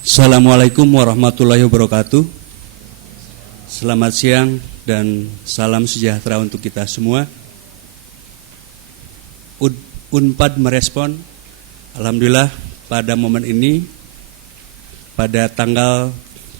Assalamualaikum warahmatullahi wabarakatuh. Selamat siang dan salam sejahtera untuk kita semua. Unpad merespon, alhamdulillah pada momen ini, pada tanggal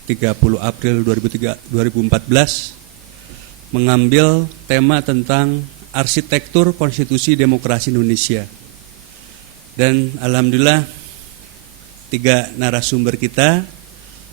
30 April 2014, mengambil tema tentang arsitektur konstitusi demokrasi Indonesia. Dan alhamdulillah 3 narasumber kita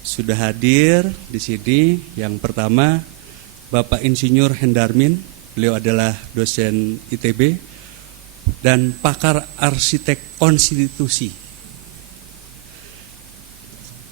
sudah hadir di sini. Yang pertama, Bapak Insinyur Hendarmin, beliau adalah dosen ITB dan pakar arsitek konstitusi.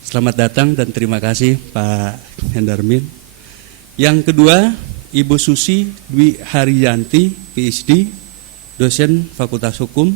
Selamat datang dan terima kasih Pak Hendarmin. Yang kedua, Ibu Susi Dwi Haryanti, PhD, dosen Fakultas Hukum,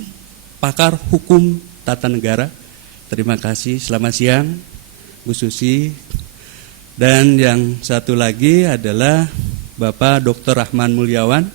pakar hukum tata negara. Terima kasih, selamat siang Bu Susi. Dan yang satu lagi adalah Bapak Dr. Rahman Mulyawan.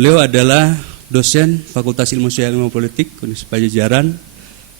Beliau adalah dosen Fakultas Ilmu Sosial Ilmu Politik Universitas Pajajaran,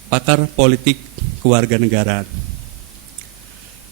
pakar politik kewarganegaraan.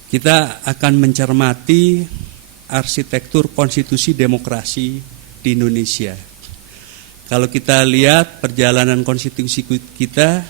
Kita akan mencermati arsitektur konstitusi demokrasi di Indonesia. Kalau kita lihat perjalanan konstitusi kita,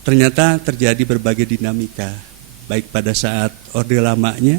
ternyata terjadi berbagai dinamika, baik pada saat Orde Lamanya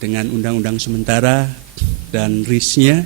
dengan undang-undang sementara dan RIS-nya,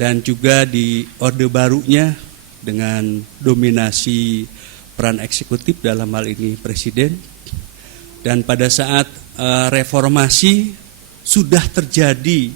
dan juga di Orde Barunya dengan dominasi peran eksekutif, dalam hal ini Presiden. Dan pada saat reformasi sudah terjadi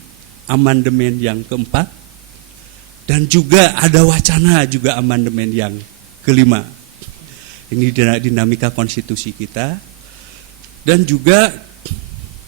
amandemen yang keempat, dan juga ada wacana juga amandemen yang kelima. Ini dinamika konstitusi kita. Dan juga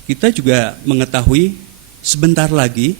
kita juga mengetahui sebentar lagi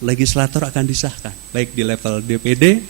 legislator akan disahkan, baik di level DPD,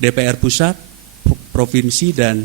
DPR pusat, provinsi dan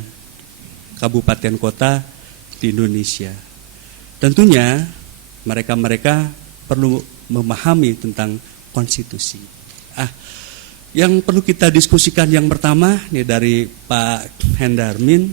kabupaten kota di Indonesia. Tentunya mereka perlu memahami tentang konstitusi. Yang perlu kita diskusikan yang pertama nih dari Pak Hendarmin,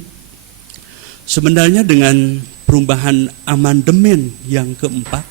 sebenarnya dengan perubahan amandemen yang keempat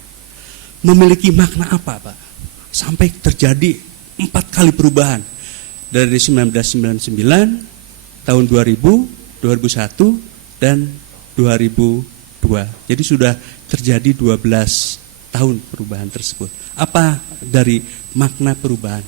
memiliki makna apa, Pak? Sampai terjadi 4 kali perubahan dari 1999, tahun 2000, 2001 dan 2002. Jadi sudah terjadi 12 tahun perubahan tersebut. Apa dari makna perubahan?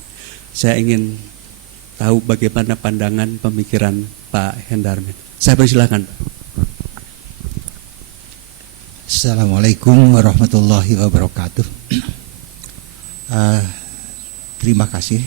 Saya ingin tahu bagaimana pandangan pemikiran Pak Hendarmin. Saya persilakan. Assalamualaikum warahmatullahi wabarakatuh. Terima kasih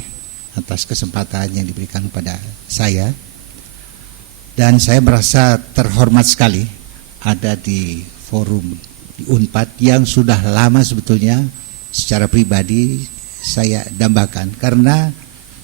atas kesempatan yang diberikan kepada saya. Dan saya merasa terhormat sekali ada di forum di Unpad yang sudah lama sebetulnya secara pribadi saya dambakan. Karena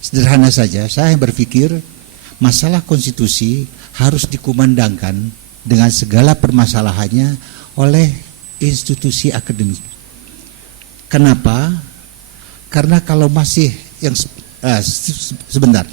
sederhana saja, saya berpikir masalah konstitusi harus dikumandangkan dengan segala permasalahannya oleh institusi akademik. Kenapa? Karena kalau masih sebentar,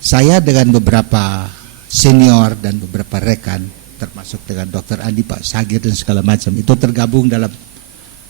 saya dengan beberapa senior dan beberapa rekan, termasuk dengan Dr. Andi, Pak Sagir dan segala macam, itu tergabung dalam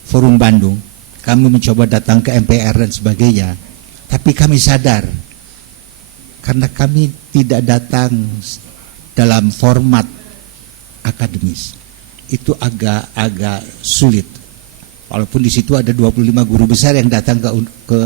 forum Bandung. Kami mencoba datang ke MPR dan sebagainya, tapi kami sadar karena kami tidak datang dalam format akademis, itu agak sulit. Walaupun di situ ada 25 guru besar yang datang ke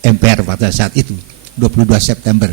MPR pada saat itu, 22 September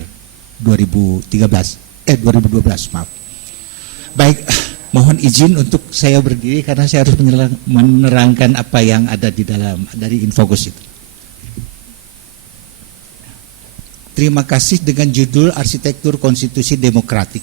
2012, maaf. Baik, mohon izin untuk saya berdiri karena saya harus menerangkan apa yang ada di dalam dari Infogos itu. Terima kasih dengan judul Arsitektur Konstitusi Demokratik.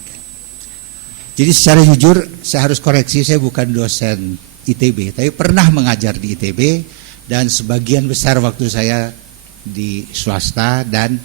Jadi secara jujur saya harus koreksi, saya bukan dosen ITB, tapi pernah mengajar di ITB dan sebagian besar waktu saya di swasta dan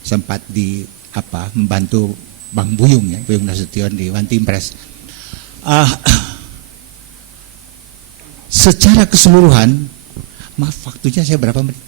sempat membantu Bang Buyung Nasution di One Team Press. Secara keseluruhan Maaf, waktunya saya berapa menit?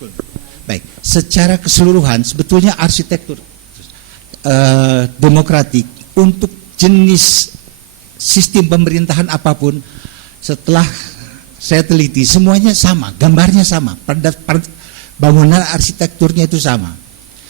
10. Baik, secara keseluruhan sebetulnya arsitektur demokratik untuk jenis sistem pemerintahan apapun setelah saya teliti semuanya sama, gambarnya sama, bangunan arsitekturnya itu sama.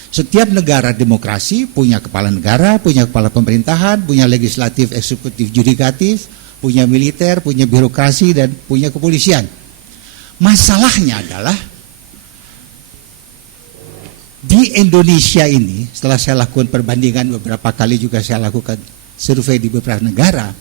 Setiap negara demokrasi punya kepala negara, punya kepala pemerintahan, punya legislatif, eksekutif, yudikatif, punya militer, punya birokrasi, dan punya kepolisian. Masalahnya adalah di Indonesia ini, setelah saya lakukan perbandingan beberapa kali, juga saya lakukan survei di beberapa negara,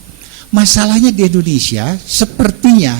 masalahnya di Indonesia sepertinya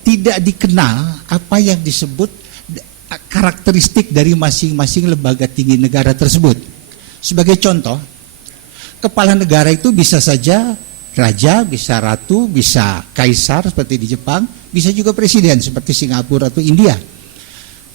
tidak dikenal apa yang disebut karakteristik dari masing-masing lembaga tinggi negara tersebut. Sebagai contoh, kepala negara itu bisa saja raja, bisa ratu, bisa kaisar seperti di Jepang, bisa juga presiden seperti Singapura atau India.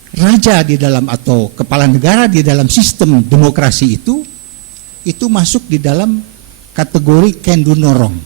Raja di dalam atau kepala negara di dalam sistem demokrasi itu masuk di dalam kategori can do no wrong.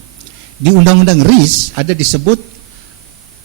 Di Undang-Undang RIS ada disebut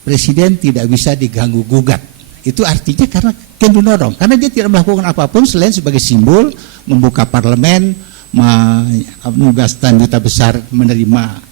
presiden tidak bisa diganggu gugat. Itu artinya karena can do no wrong, karena dia tidak melakukan apapun selain sebagai simbol membuka parlemen, menugaskan duta besar menerima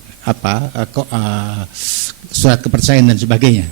surat kepercayaan dan sebagainya.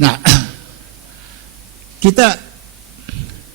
Nah, kita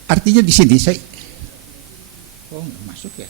artinya di sini saya nggak masuk ya.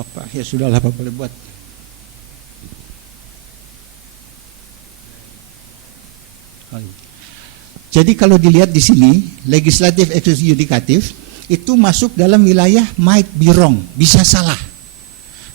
Apa ya, sudahlah, apa boleh buat. Jadi kalau dilihat di sini, legislatif, eksekutif, yudikatif itu masuk dalam wilayah might be wrong, bisa salah.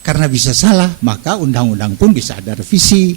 Karena bisa salah, maka undang-undang pun bisa ada revisi,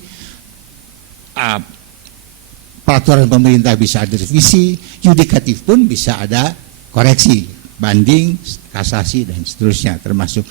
peraturan pemerintah bisa ada revisi, yudikatif pun bisa ada koreksi, banding, kasasi, dan seterusnya termasuk.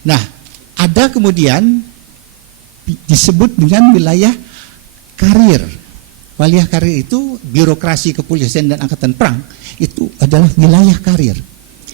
Nah, ada kemudian disebut dengan wilayah karir. Wilayah karir itu birokrasi, kepolisian, dan angkatan perang itu adalah wilayah karir.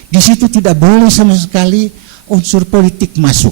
Di situ tidak boleh sama sekali unsur politik masuk.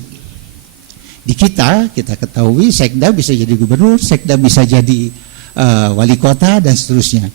Di kita ketahui sekda bisa jadi gubernur, sekda bisa jadi wali kota, dan seterusnya.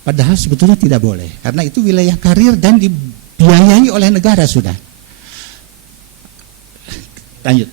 Padahal sebetulnya tidak boleh, karena itu wilayah karir dan dibiayai oleh negara sudah. Lanjut.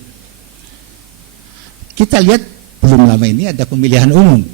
Kita lihat belum lama ini ada pemilihan umum.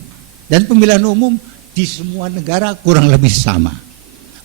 Dan pemilihan umum di semua negara kurang lebih sama.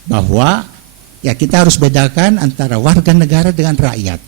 Bahwa ya kita harus bedakan antara warga negara dengan rakyat.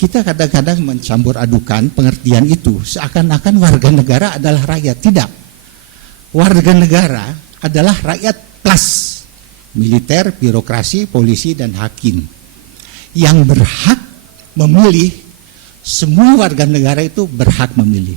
Kita kadang-kadang mencampur adukan pengertian itu seakan-akan warga negara adalah rakyat. Tidak. Warga negara adalah rakyat plus militer, birokrasi, polisi, dan hakim yang berhak memilih. Semua warga negara itu berhak memilih,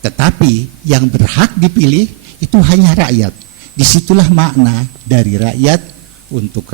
tetapi yang berhak dipilih itu hanya rakyat. Disitulah makna dari rakyat untuk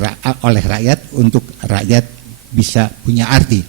oleh rakyat untuk rakyat bisa punya arti.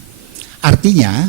Artinya,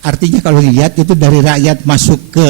artinya kalau dilihat itu dari rakyat masuk ke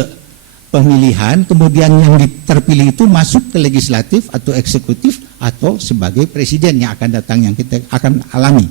pemilihan, kemudian yang terpilih itu masuk ke legislatif atau eksekutif atau sebagai presiden yang akan datang, yang kita akan alami.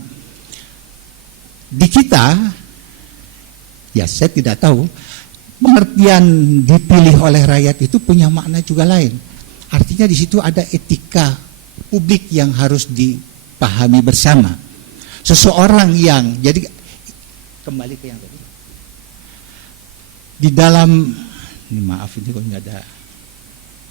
Di kita, ya saya tidak tahu, pengertian dipilih oleh rakyat itu punya makna juga lain. Artinya di situ ada etika publik yang harus dipahami bersama. Seseorang yang, jadi kembali ke yang tadi. Di dalam ini maaf ini kok nggak ada,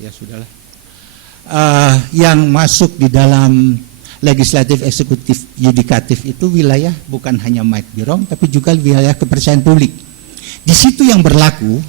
ya sudahlah. Yang masuk di dalam legislatif, eksekutif, yudikatif itu wilayah bukan hanya might be wrong, tapi juga wilayah kepercayaan publik. Di situ yang berlaku,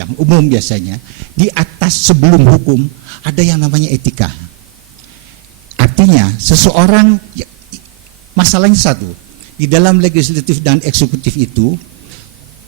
yang umum biasanya, di atas sebelum hukum ada yang namanya etika. Artinya seseorang, masalahnya satu, di dalam legislatif dan eksekutif itu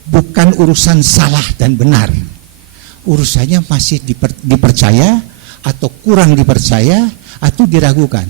bukan urusan salah dan benar. Urusannya masih dipercaya atau kurang dipercaya atau diragukan.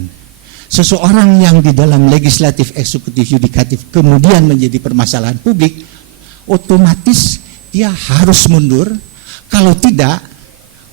Seseorang yang di dalam legislatif, eksekutif, yudikatif kemudian menjadi permasalahan publik, otomatis dia harus mundur. Kalau tidak,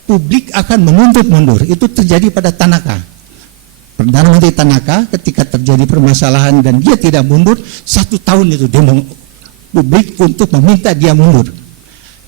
publik akan menuntut mundur. Itu terjadi pada Tanaka. Perdana Menteri Tanaka ketika terjadi permasalahan dan dia tidak mundur, 1 tahun itu demo publik untuk meminta dia mundur.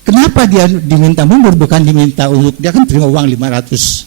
Kenapa dia diminta mundur? Bukan diminta untuk, dia kan terima uang 500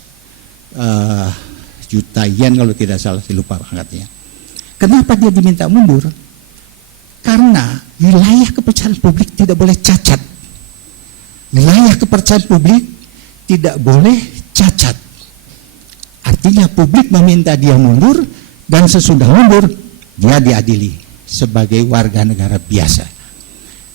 juta yen kalau tidak salah, saya lupa angkatnya. Kenapa dia diminta mundur? Karena wilayah kepercayaan publik tidak boleh cacat. Wilayah kepercayaan publik tidak boleh cacat. Artinya publik meminta dia mundur, dan sesudah mundur dia diadili sebagai warga negara biasa.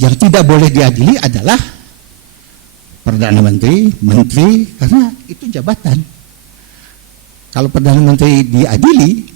Yang tidak boleh diadili adalah Perdana Menteri, Menteri, karena itu jabatan. Kalau Perdana Menteri diadili,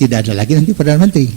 tidak ada lagi nanti Perdana Menteri.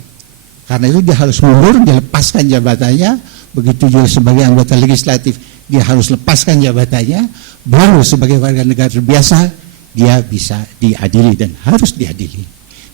Karena itu dia harus mundur, dia lepaskan jabatannya. Begitu juga sebagai anggota legislatif, dia harus lepaskan jabatannya. Baru sebagai warga negara biasa dia bisa diadili dan harus diadili.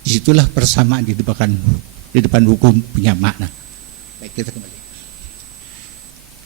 Disitulah persamaan di depan hukum punya makna. Baik, kita kembali.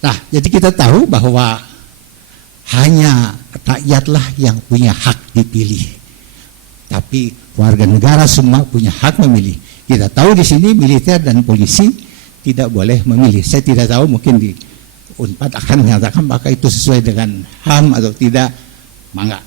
Nah, jadi kita tahu bahwa hanya rakyatlah yang punya hak dipilih. Tapi warga negara semua punya hak memilih. Kita tahu di sini militer dan polisi tidak boleh memilih. Saya tidak tahu, mungkin di Unpad akan menyatakan apakah itu sesuai dengan HAM atau tidak. Mangga.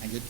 Lanjut.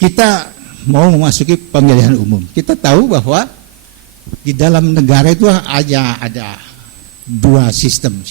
Kita mau memasuki pemilihan umum. Kita tahu bahwa di dalam negara itu ada 2 sistem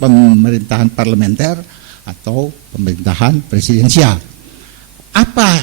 pemerintahan parlementer atau pemerintahan presidensial. Apa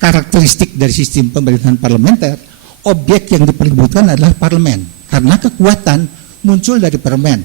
karakteristik dari sistem pemerintahan parlementer? Objek yang diperebutkan adalah parlemen, karena kekuatan muncul dari parlemen.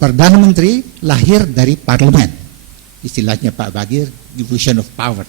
Perdana Menteri lahir dari parlemen, istilahnya Pak Bagir, division of power.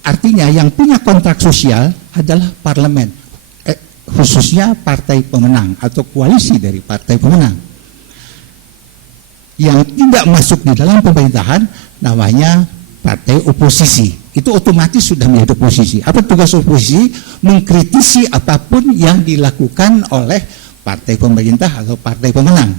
Artinya yang punya kontrak sosial adalah parlemen, khususnya partai pemenang atau koalisi dari partai pemenang. Yang tidak masuk di dalam pemerintahan namanya partai oposisi. Itu otomatis sudah menjadi oposisi. Apa tugas oposisi? Mengkritisi apapun yang dilakukan oleh partai pemerintah atau partai pemenang.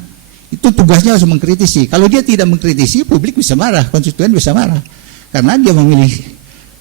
Itu tugasnya harus mengkritisi. Kalau dia tidak mengkritisi, publik bisa marah, konstituen bisa marah. Karena dia memilih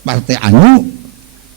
partai anu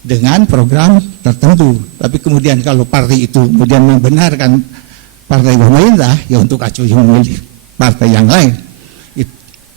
dengan program tertentu. Tapi kemudian kalau partai itu kemudian membenarkan partai pemerintah, ya untuk acuh yang memilih partai yang lain.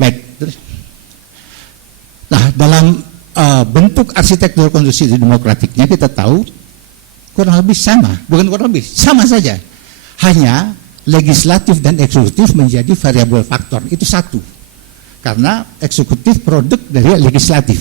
Baik. Nah, dalam bentuk arsitektur konstitusi demokratiknya kita tahu kurang lebih sama, bukan kurang lebih, sama saja. Hanya legislatif dan eksekutif menjadi variabel faktor, itu satu. Karena eksekutif produk dari legislatif.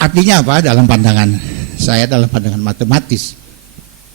Artinya apa dalam pandangan saya, dalam pandangan matematis?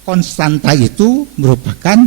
Konstanta itu merupakan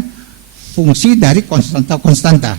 fungsi dari konstanta.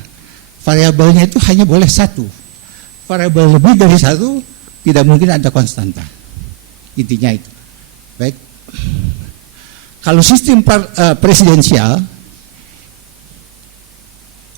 Variabelnya itu hanya boleh satu. Variabel lebih dari satu tidak mungkin ada konstanta. Intinya itu. Baik. Kalau sistem presidensial,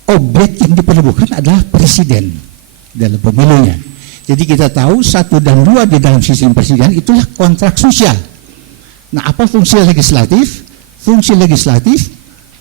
objek yang diperlukan adalah presiden dalam pemilunya. Jadi kita tahu 1 dan 2 di dalam sistem presiden itulah kontrak sosial. Nah, apa fungsi legislatif? Fungsi legislatif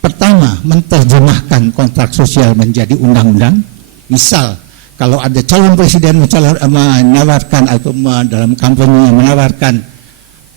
pertama menerjemahkan kontrak sosial menjadi undang-undang. Misal kalau ada calon presiden menawarkan atau dalam kampanye menawarkan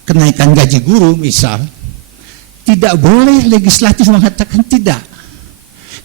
kenaikan gaji guru misal, tidak boleh legislatif mengatakan tidak.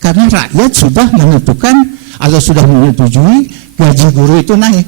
Karena rakyat sudah menentukan atau sudah menyetujui gaji guru itu naik.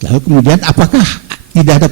Lalu kemudian apakah tidak ada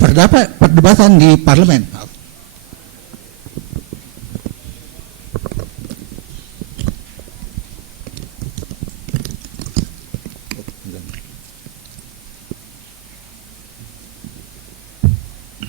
perdebatan di parlemen?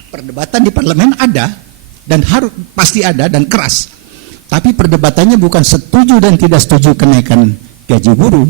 Perdebatan di parlemen ada dan harus pasti ada dan keras. Tapi perdebatannya bukan setuju dan tidak setuju kenaikan gaji guru,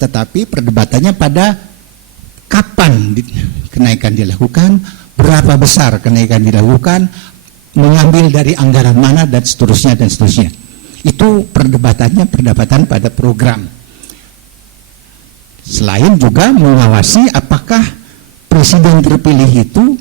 tetapi perdebatannya pada kapan kenaikan dilakukan, berapa besar kenaikan dilakukan, mengambil dari anggaran mana dan seterusnya dan seterusnya. Itu perdebatannya perdebatan pada program. Selain juga mengawasi apakah presiden terpilih itu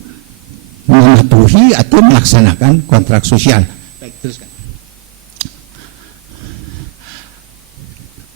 mematuhi atau melaksanakan kontrak sosial. Baik, teruskan.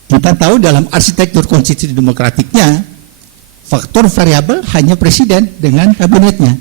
Kita tahu dalam arsitektur konstitusi demokratiknya Faktor variabel hanya presiden dengan kabinetnya.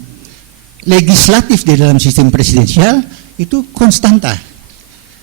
Legislatif di dalam sistem presidensial itu konstanta.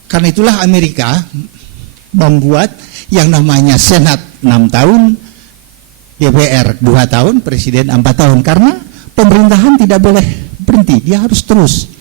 Karena itulah Amerika membuat yang namanya Senat 6 tahun, DPR 2 tahun, Presiden 4 tahun. Karena pemerintahan tidak boleh berhenti, dia harus terus.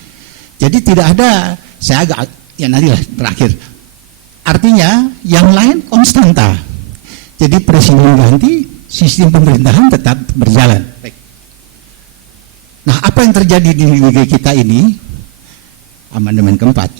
Jadi tidak ada, saya agak, ya nantilah terakhir. Artinya yang lain konstanta. Jadi presiden ganti, sistem pemerintahan tetap berjalan. Nah, apa yang terjadi di negeri kita ini? Amandemen keempat.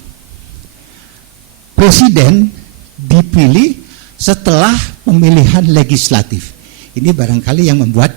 Presiden dipilih setelah pemilihan legislatif. Ini barangkali yang membuat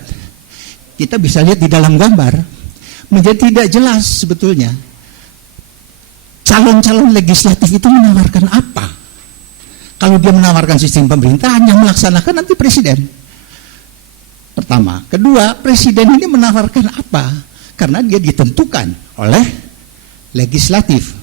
kita bisa lihat di dalam gambar menjadi tidak jelas sebetulnya calon-calon legislatif itu menawarkan apa. Kalau dia menawarkan sistem pemerintahan, yang melaksanakan nanti presiden. Pertama. Kedua, presiden ini menawarkan apa? Karena dia ditentukan oleh legislatif.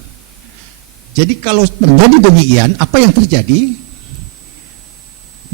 Jadi kalau terjadi demikian, apa yang terjadi?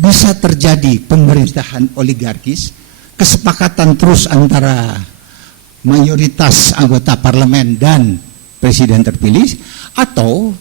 Bisa terjadi pemerintahan oligarkis, kesepakatan terus antara mayoritas anggota parlemen dan presiden terpilih, atau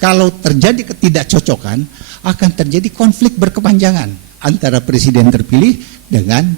kalau terjadi ketidakcocokan, akan terjadi konflik berkepanjangan antara presiden terpilih dengan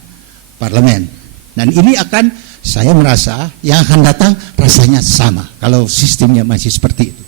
parlemen. Dan ini akan, saya merasa, yang akan datang rasanya sama, kalau sistemnya masih seperti itu.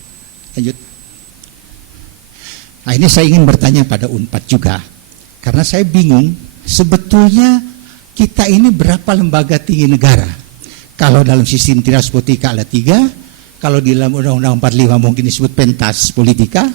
Lanjut. Nah, ini saya ingin bertanya pada UNPAD juga, karena saya bingung, sebetulnya kita ini berapa lembaga tinggi negara? Kalau dalam sistem Tiras Politika ada 3, kalau di dalam Undang-Undang 45 mungkin disebut pentas politika,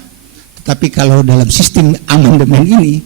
tetapi kalau dalam sistem amandemen ini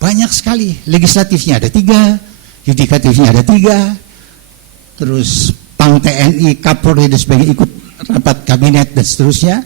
banyak sekali. Legislatifnya ada 3, yudikatifnya ada 3, terus Pang TNI, Kapolri dan sebagainya ikut rapat kabinet dan seterusnya.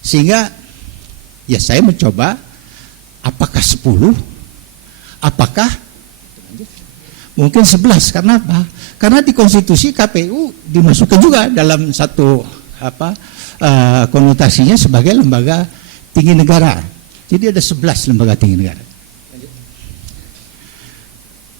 Sehingga ya saya mencoba apakah 10, apakah mungkin 11. Karena apa? Karena di konstitusi KPU dimasukkan juga dalam satu konotasinya sebagai lembaga tinggi negara. Jadi ada 11 lembaga tinggi negara.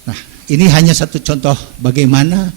Nah, ini hanya satu contoh bagaimana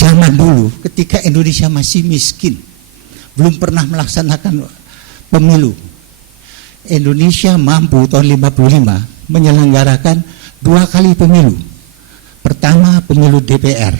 zaman dulu ketika Indonesia masih miskin, belum pernah melaksanakan pemilu. Indonesia mampu tahun 55 menyelenggarakan 2 kali pemilu. Pertama pemilu DPR,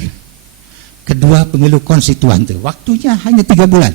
kedua pemilu konstituante. Waktunya hanya 3 bulan,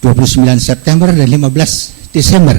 29 September dan 15 Desember.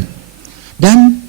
Dan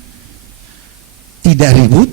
tidak ribut,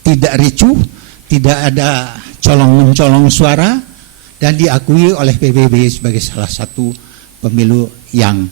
tidak ricuh, tidak ada colong-mencolong suara, dan diakui oleh PBB sebagai salah satu pemilu yang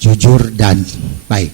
jujur dan baik.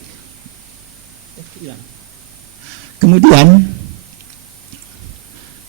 Kemudian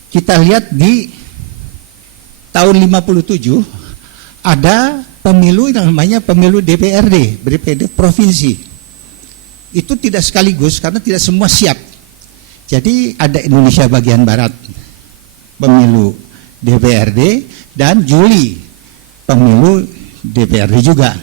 kita lihat di tahun 57 ada pemilu yang namanya pemilu DPRD, DPRD provinsi. Itu tidak sekaligus karena tidak semua siap. Jadi ada Indonesia bagian barat pemilu DPRD, dan Juli pemilu DPRD juga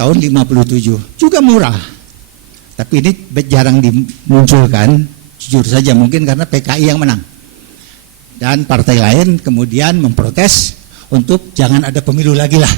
tahun 57, juga murah. Tapi ini jarang dimunculkan, jujur saja mungkin karena PKI yang menang. Dan partai lain kemudian memprotes untuk jangan ada pemilu lagi lah.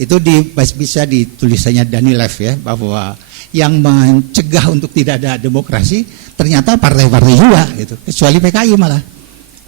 Itu bisa ditulisannya Danilev ya, bahwa yang mencegah untuk tidak ada demokrasi ternyata partai-partai juga gitu, kecuali PKI malah.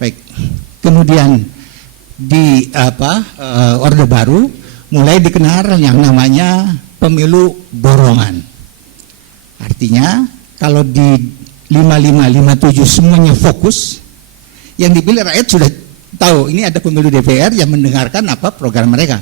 Baik. Kemudian di Orde Baru mulai dikenal yang namanya pemilu borongan. Artinya kalau di 55, 57 semuanya fokus, yang dipilih rakyat sudah tahu ini ada pemilu DPR yang mendengarkan apa program mereka,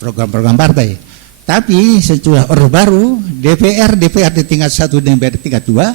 program-program partai. Tapi setelah Orde Baru, DPR di tingkat 1 dan DPR di tingkat 2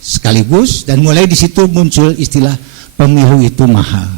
sekaligus, dan mulai di situ muncul istilah pemilu itu mahal,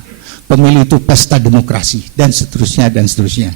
pemilu itu pesta demokrasi, dan seterusnya dan seterusnya.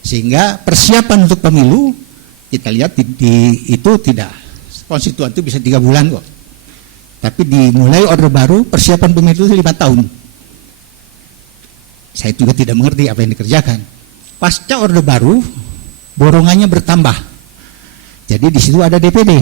Sehingga persiapan untuk pemilu kita lihat itu tidak, konstituen itu bisa 3 bulan kok. Tapi dimulai Orde Baru, persiapan pemilu itu 5 tahun. Saya juga tidak mengerti apa yang dikerjakan. Pasca Orde Baru, borongannya bertambah. Jadi di situ ada DPD.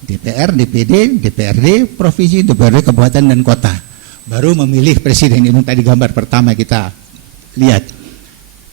DPR, DPD, DPRD, provinsi, DPRD, kabupaten dan kota. Baru memilih presiden. Ini tadi gambar pertama kita lihat.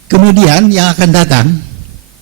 Kemudian yang akan datang,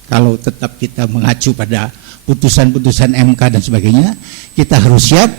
kalau tetap kita mengacu pada putusan-putusan MK dan sebagainya, kita harus siap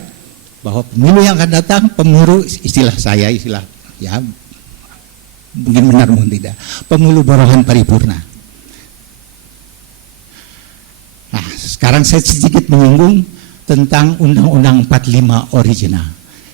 bahwa pemilu yang akan datang, pemilu istilah ya mungkin benar mungkin tidak, pemilu borongan paripurna. Nah, sekarang saya sedikit menyinggung tentang Undang-Undang 45 original,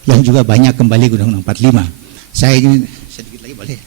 yang juga banyak kembali ke Undang-Undang 45. Saya ingin sedikit lagi boleh.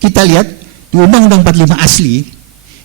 Kita lihat di Undang-Undang 45 asli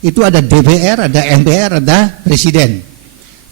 itu ada DPR, ada MPR, ada presiden.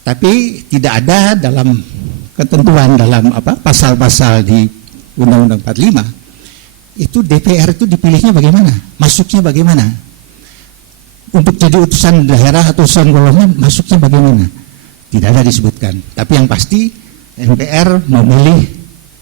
Tapi tidak ada dalam ketentuan dalam pasal-pasal di Undang-Undang 45 itu DPR itu dipilihnya bagaimana, masuknya bagaimana, untuk jadi utusan daerah atau utusan golongan masuknya bagaimana, tidak ada disebutkan. Tapi yang pasti MPR memilih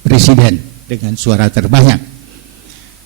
presiden dengan suara terbanyak.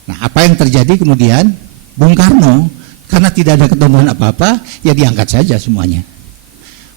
Nah, apa yang terjadi kemudian? Bung Karno karena tidak ada ketentuan apa-apa, ya diangkat saja semuanya.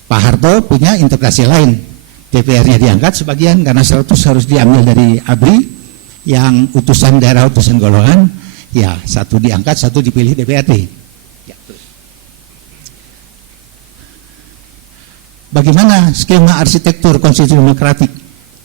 Pak Harto punya interpretasi lain, DPR-nya diangkat sebagian karena 100 harus diambil dari ABRI, yang utusan daerah, utusan golongan, ya satu diangkat, satu dipilih DPRD. Ya, terus. Bagaimana skema arsitektur konstitusi demokratik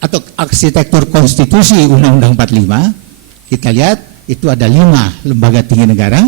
atau arsitektur konstitusi Undang-Undang 45? Kita lihat itu ada 5 lembaga tinggi negara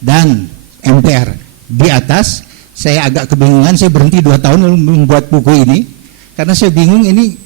dan MPR di atas. Saya agak kebingungan, saya berhenti 2 tahun membuat buku ini karena saya bingung ini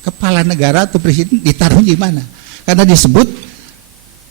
kepala negara atau presiden ditaruh di mana, karena disebut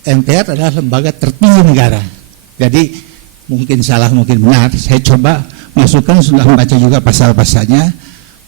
MPR adalah lembaga tertinggi negara. Jadi mungkin salah mungkin benar, saya coba masukkan, sudah membaca juga pasal-pasalnya,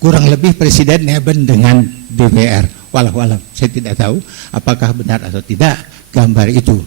kurang lebih presiden neben dengan DPR. Walau saya tidak tahu apakah benar atau tidak gambar itu.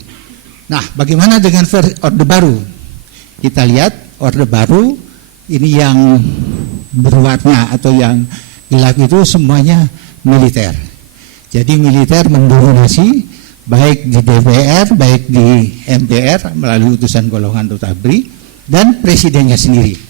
Nah, bagaimana dengan orde baru? Kita lihat orde baru ini yang berwarna atau yang gelap itu semuanya militer. Jadi militer mendominasi baik di DPR, baik di MPR melalui utusan golongan atau ABRI, dan presidennya sendiri.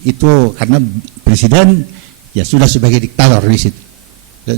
Itu karena presiden ya sudah sebagai diktator di situ.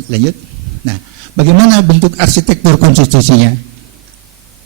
Lanjut. Nah, bagaimana bentuk arsitektur konstitusinya?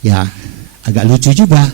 Ya, agak lucu juga.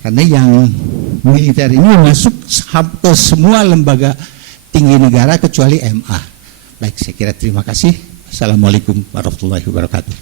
Karena yang militer ini masuk ke semua lembaga tinggi negara kecuali MA. Baik, saya kira terima kasih. Assalamualaikum warahmatullahi wabarakatuh.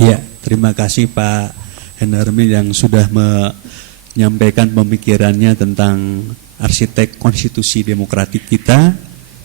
Ya, terima kasih Pak Hendarmin yang sudah menyampaikan pemikirannya tentang arsitek konstitusi demokratik kita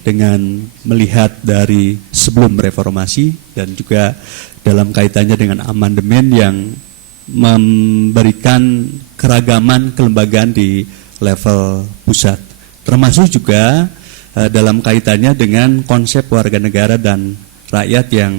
dengan melihat dari sebelum reformasi dan juga dalam kaitannya dengan amandemen yang memberikan keragaman kelembagaan di level pusat, termasuk juga dalam kaitannya dengan konsep warga negara dan rakyat yang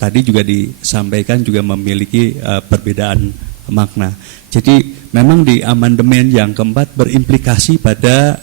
tadi juga disampaikan juga memiliki perbedaan makna. Jadi memang di amandemen yang keempat berimplikasi pada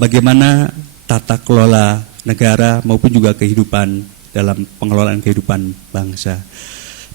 bagaimana tata kelola negara maupun juga kehidupan dalam pengelolaan kehidupan bangsa.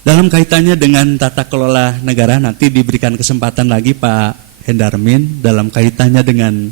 Dalam kaitannya dengan tata kelola negara nanti diberikan kesempatan lagi Pak Hendarmin dalam kaitannya dengan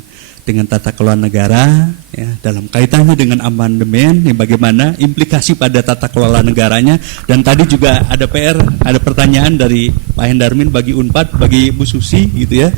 tata kelola negara, ya, dalam kaitannya dengan amandemen, ya, bagaimana implikasi pada tata kelola negaranya. Dan tadi juga ada PR, ada pertanyaan dari Pak Hendarmin bagi Unpad, bagi Bu Susi, gitu ya.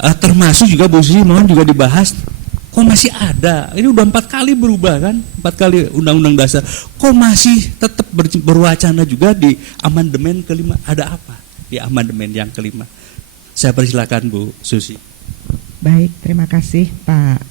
Termasuk juga Bu Susi mohon juga dibahas. Kok masih ada? Ini udah 4 kali berubah kan, 4 kali Undang-Undang Dasar. Kok masih tetap berwacana juga di amandemen kelima? Ada apa di amandemen yang kelima? Saya persilakan Bu Susi. Baik, terima kasih Pak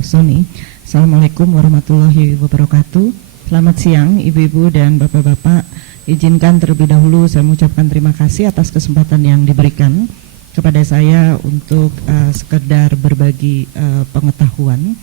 Sony. Assalamualaikum warahmatullahi wabarakatuh. Selamat siang Ibu-ibu dan Bapak-bapak. Izinkan terlebih dahulu saya mengucapkan terima kasih atas kesempatan yang diberikan kepada saya untuk sekedar berbagi pengetahuan,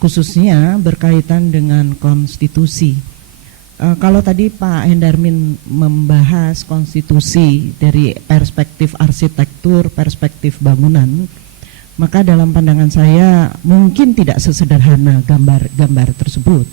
khususnya berkaitan dengan konstitusi. Kalau tadi Pak Hendarmin membahas konstitusi dari perspektif arsitektur, perspektif bangunan, maka dalam pandangan saya mungkin tidak sesederhana gambar-gambar tersebut.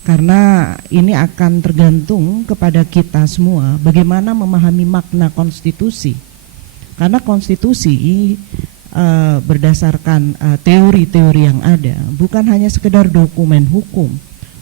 karena ini akan tergantung kepada kita semua bagaimana memahami makna konstitusi. Karena konstitusi berdasarkan teori-teori yang ada bukan hanya sekedar dokumen hukum,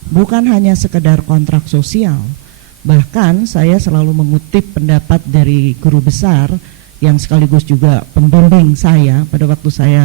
bukan hanya sekedar kontrak sosial. Bahkan saya selalu mengutip pendapat dari guru besar yang sekaligus juga pembimbing saya pada waktu saya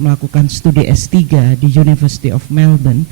melakukan studi S3 di University of Melbourne.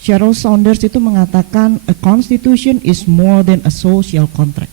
Sheryl Sanders itu mengatakan a constitution is more than a social contract.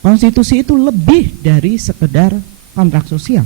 Konstitusi itu lebih dari sekedar kontrak sosial.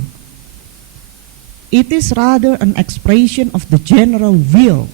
It is rather an expression of the general will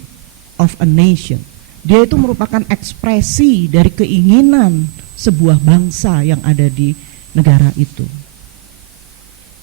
of a nation. Dia itu merupakan ekspresi dari keinginan sebuah bangsa yang ada di negara itu.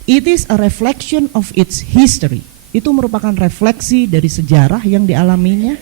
It is a reflection of its history. Itu merupakan refleksi dari sejarah yang dialaminya.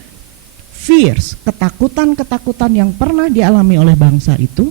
Fears, ketakutan-ketakutan yang pernah dialami oleh bangsa itu.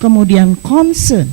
Kemudian concern,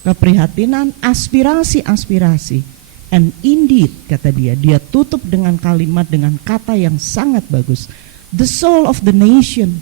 keprihatinan, aspirasi-aspirasi. And indeed, kata dia tutup dengan kalimat, dengan kata yang sangat bagus. The soul of the nation.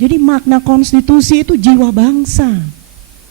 Jadi makna konstitusi itu jiwa bangsa.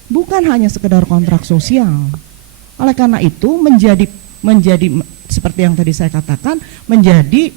Bukan hanya sekedar kontrak sosial. Oleh karena itu menjadi seperti yang tadi saya katakan, menjadi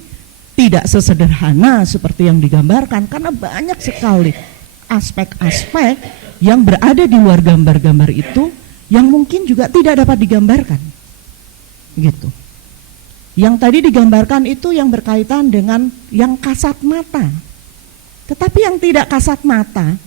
tidak sesederhana seperti yang digambarkan, karena banyak sekali aspek-aspek yang berada di luar gambar-gambar itu yang mungkin juga tidak dapat digambarkan. Gitu. Yang tadi digambarkan itu yang berkaitan dengan yang kasat mata. Tetapi yang tidak kasat mata,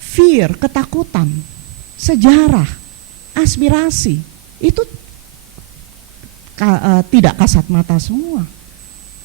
fear, ketakutan, sejarah, aspirasi, itu tidak kasat mata semua.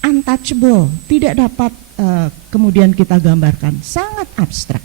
Untouchable, tidak dapat kemudian kita gambarkan, sangat abstrak.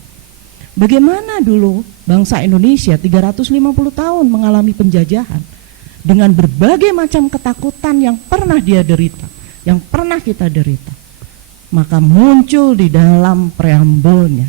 Bagaimana dulu bangsa Indonesia 350 tahun mengalami penjajahan dengan berbagai macam ketakutan yang pernah dia derita, yang pernah kita derita. Maka muncul di dalam preambulnya,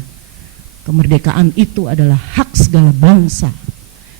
kemerdekaan itu adalah hak segala bangsa.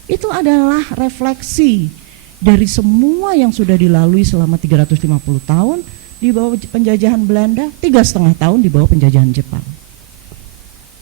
Itu adalah refleksi dari semua yang sudah dilalui selama 350 tahun di bawah penjajahan Belanda, 3,5 tahun di bawah penjajahan Jepang.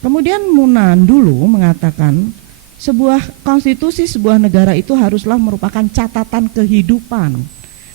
Kemudian Munan dulu mengatakan sebuah konstitusi sebuah negara itu haruslah merupakan catatan kehidupan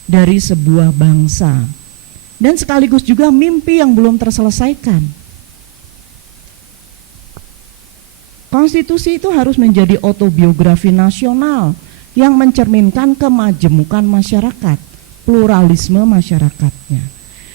dari sebuah bangsa dan sekaligus juga mimpi yang belum terselesaikan. Konstitusi itu harus menjadi autobiografi nasional yang mencerminkan kemajemukan masyarakat, pluralisme masyarakatnya,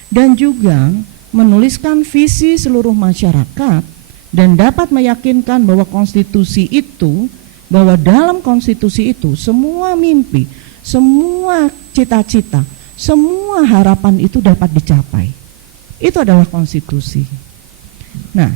dan juga menuliskan visi seluruh masyarakat dan dapat meyakinkan bahwa konstitusi itu, bahwa dalam konstitusi itu semua mimpi, semua cita-cita, semua harapan itu dapat dicapai. Itu adalah konstitusi. Nah,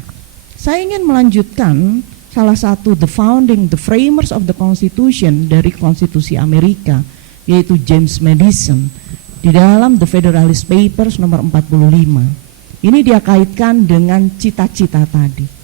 saya ingin melanjutkan salah satu the framers of the Constitution dari konstitusi Amerika, yaitu James Madison, di dalam The Federalist Papers nomor 45. Ini dia kaitkan dengan cita-cita tadi.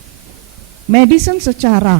Madison secara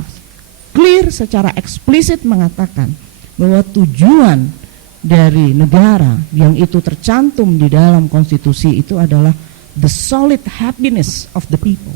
clear, secara eksplisit mengatakan bahwa tujuan dari negara yang itu tercantum di dalam konstitusi itu adalah the solid happiness of the people.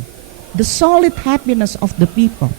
The solid happiness of the people.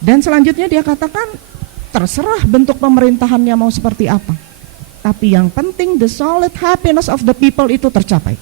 Dan selanjutnya dia katakan terserah bentuk pemerintahannya mau seperti apa. Tapi yang penting the solid happiness of the people itu tercapai.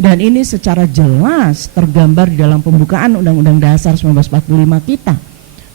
Dan ini secara jelas tergambar di dalam pembukaan Undang-Undang Dasar 1945 kita,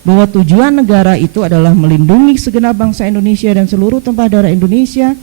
bahwa tujuan negara itu adalah melindungi segenap bangsa Indonesia dan seluruh tumpah darah Indonesia,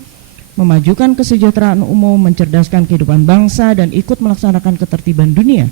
memajukan kesejahteraan umum, mencerdaskan kehidupan bangsa, dan ikut melaksanakan ketertiban dunia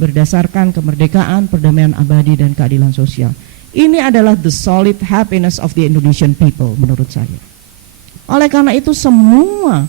berdasarkan kemerdekaan, perdamaian abadi, dan keadilan sosial. Ini adalah the solid happiness of the Indonesian people menurut saya. Oleh karena itu semua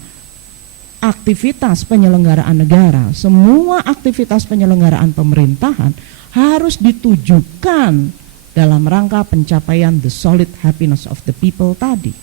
aktivitas penyelenggaraan negara, semua aktivitas penyelenggaraan pemerintahan harus ditujukan dalam rangka pencapaian the solid happiness of the people tadi.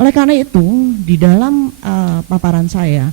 Oleh karena itu, di dalam paparan saya,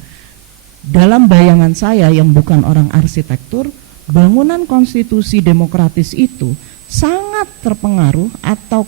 dalam bayangan saya yang bukan orang arsitektur, bangunan konstitusi demokratis itu sangat terpengaruh atau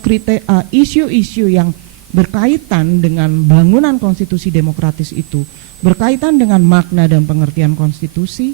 isu-isu yang berkaitan dengan bangunan konstitusi demokratis itu, berkaitan dengan makna dan pengertian konstitusi,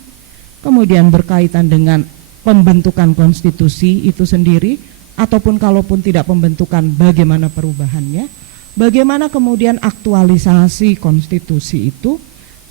kemudian berkaitan dengan pembentukan konstitusi itu sendiri, ataupun kalaupun tidak pembentukan, bagaimana perubahannya, bagaimana kemudian aktualisasi konstitusi itu,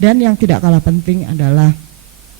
dan yang tidak kalah penting adalah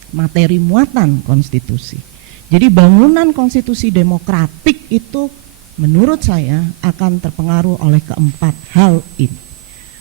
materi muatan konstitusi. Jadi bangunan konstitusi demokratik itu menurut saya akan terpengaruh oleh keempat hal ini.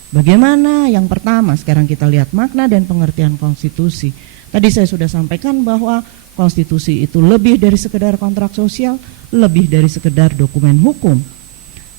Bagaimana? Yang pertama, sekarang kita lihat makna dan pengertian konstitusi. Tadi saya sudah sampaikan bahwa konstitusi itu lebih dari sekedar kontrak sosial, lebih dari sekedar dokumen hukum.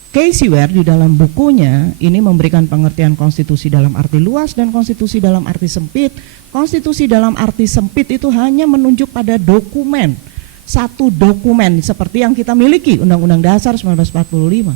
Casey Ware di dalam bukunya ini memberikan pengertian konstitusi dalam arti luas dan konstitusi dalam arti sempit. Konstitusi dalam arti sempit itu hanya menunjuk pada dokumen, satu dokumen seperti yang kita miliki, Undang-Undang Dasar 1945.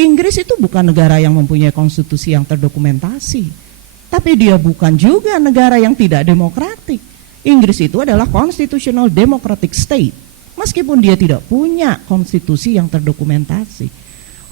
Inggris itu bukan negara yang mempunyai konstitusi yang terdokumentasi, tapi dia bukan juga negara yang tidak demokratik. Inggris itu adalah constitutional democratic state, meskipun dia tidak punya konstitusi yang terdokumentasi.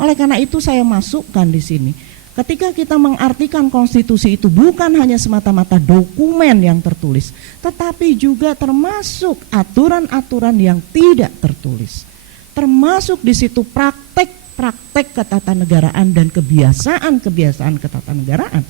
Oleh karena itu saya masukkan di sini, ketika kita mengartikan konstitusi itu bukan hanya semata-mata dokumen yang tertulis, tetapi juga termasuk aturan-aturan yang tidak tertulis. Termasuk di situ praktek-praktek ketatanegaraan dan kebiasaan-kebiasaan ketatanegaraan.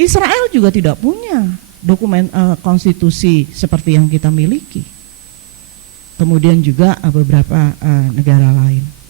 Israel juga tidak punya dokumen konstitusi seperti yang kita miliki. Kemudian juga beberapa negara lain.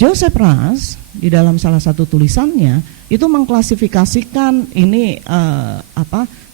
Joseph Raz di dalam salah satu tulisannya itu mengklasifikasikan ini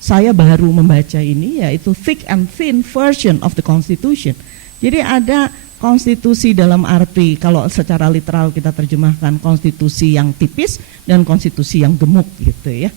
saya baru membaca ini, yaitu thick and thin version of the Constitution. Jadi ada konstitusi dalam arti kalau secara literal kita terjemahkan konstitusi yang tipis dan konstitusi yang gemuk gitu ya.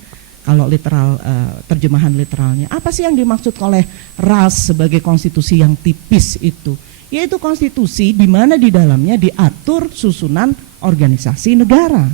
Kalau literal terjemahan literalnya, apa sih yang dimaksud oleh Raz sebagai konstitusi yang tipis itu? Yaitu konstitusi di mana di dalamnya diatur susunan organisasi negara.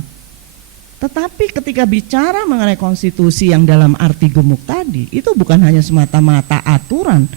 Tetapi ketika bicara mengenai konstitusi yang dalam arti gemuk tadi, itu bukan hanya semata-mata aturan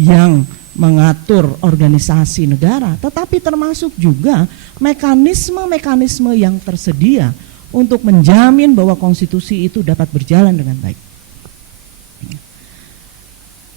yang mengatur organisasi negara, tetapi termasuk juga mekanisme-mekanisme yang tersedia untuk menjamin bahwa konstitusi itu dapat berjalan dengan baik.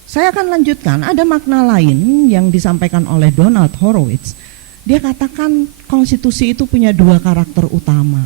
Saya akan lanjutkan, ada makna lain yang disampaikan oleh Donald Horowitz. Dia katakan konstitusi itu punya dua karakter utama,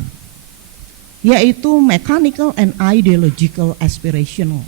yaitu mechanical and ideological aspirational.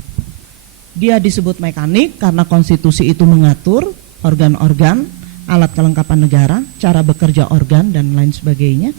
Dia disebut mekanik karena konstitusi itu mengatur organ-organ, alat kelengkapan negara, cara bekerja organ dan lain sebagainya.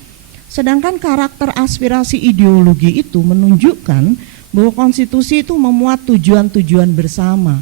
Sedangkan karakter aspirasi ideologi itu menunjukkan bahwa konstitusi itu memuat tujuan-tujuan bersama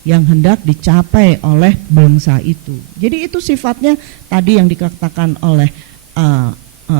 yang hendak dicapai oleh bangsa itu. Jadi itu sifatnya tadi yang dikatakan oleh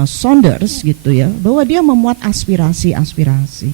Saunders gitu ya, bahwa dia memuat aspirasi-aspirasi.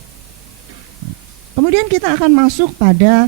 Kemudian kita akan masuk pada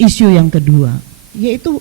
isu yang kedua, yaitu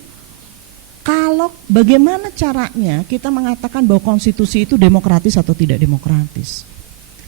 kalau bagaimana caranya kita mengatakan bahwa konstitusi itu demokratis atau tidak demokratis.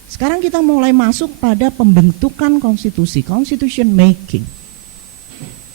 Sekarang kita mulai masuk pada pembentukan konstitusi, constitution making.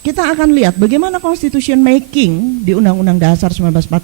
Kita akan lihat bagaimana constitution making di Undang-Undang Dasar 1945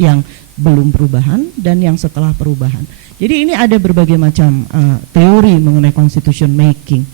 yang belum perubahan dan yang setelah perubahan. Jadi ini ada berbagai macam teori mengenai constitution making.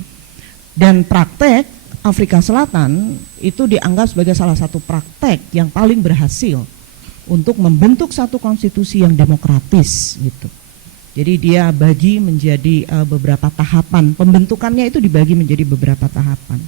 Dan praktek Afrika Selatan itu dianggap sebagai salah satu praktek yang paling berhasil untuk membentuk satu konstitusi yang demokratis gitu. Jadi dia bagi menjadi beberapa tahapan, pembentukannya itu dibagi menjadi beberapa tahapan.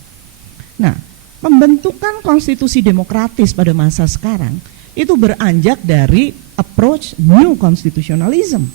Nah, pembentukan konstitusi demokratis pada masa sekarang itu beranjak dari approach new constitutionalism.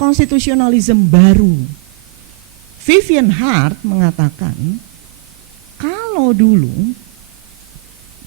Konstitusionalisme baru. Vivian Hart mengatakan, kalau dulu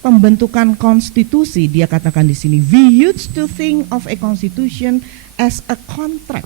pembentukan konstitusi, dia katakan di sini, we used to think of a constitution as a contract,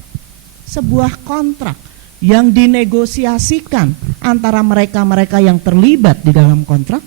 sebuah kontrak yang dinegosiasikan antara mereka-mereka yang terlibat di dalam kontrak,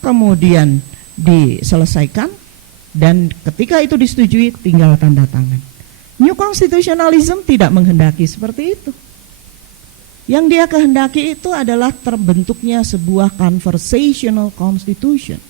kemudian diselesaikan, dan ketika itu disetujui tinggal tanda tangan. New constitutionalism tidak menghendaki seperti itu. Yang dia kehendaki itu adalah terbentuknya sebuah conversational constitution,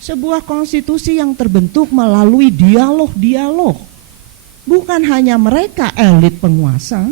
sebuah konstitusi yang terbentuk melalui dialog-dialog bukan hanya mereka elit penguasa,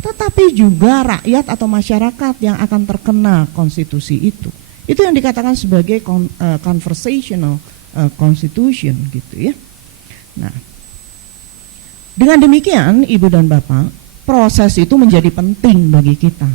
tetapi juga rakyat atau masyarakat yang akan terkena konstitusi itu. Itu yang dikatakan sebagai conversational constitution gitu ya. Nah, dengan demikian Ibu dan Bapak, proses itu menjadi penting bagi kita.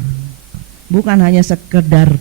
Bukan hanya sekedar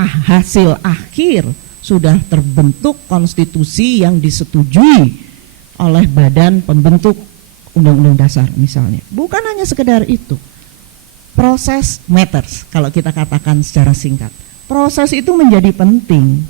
hasil akhir sudah terbentuk konstitusi yang disetujui oleh badan pembentuk undang-undang dasar misalnya. Bukan hanya sekedar itu. Proses matters kalau kita katakan secara singkat. Proses itu menjadi penting.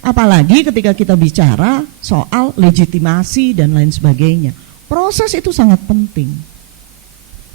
Apalagi ketika kita bicara soal legitimasi dan lain sebagainya. Proses itu sangat penting.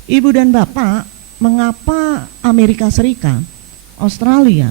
Ibu dan Bapak, mengapa Amerika Serikat, Australia,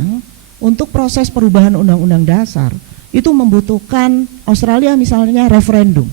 untuk proses perubahan undang-undang dasar itu membutuhkan Australia misalnya referendum.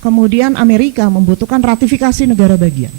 Kemudian Amerika membutuhkan ratifikasi negara bagian.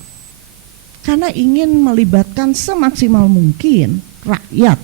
Karena ingin melibatkan semaksimal mungkin rakyat.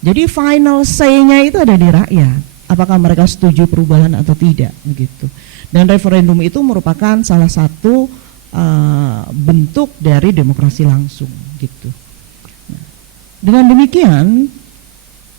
Jadi final say-nya itu ada di rakyat. Apakah mereka setuju perubahan atau tidak begitu. Dan referendum itu merupakan salah satu bentuk dari demokrasi langsung gitu. Nah, dengan demikian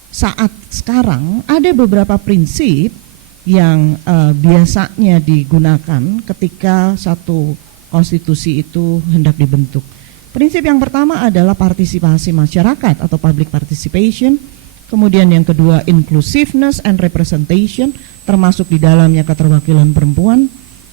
saat sekarang ada beberapa prinsip yang biasanya digunakan ketika satu konstitusi itu hendak dibentuk. Prinsip yang pertama adalah partisipasi masyarakat atau public participation. Kemudian yang kedua inclusiveness and representation, termasuk di dalamnya keterwakilan perempuan.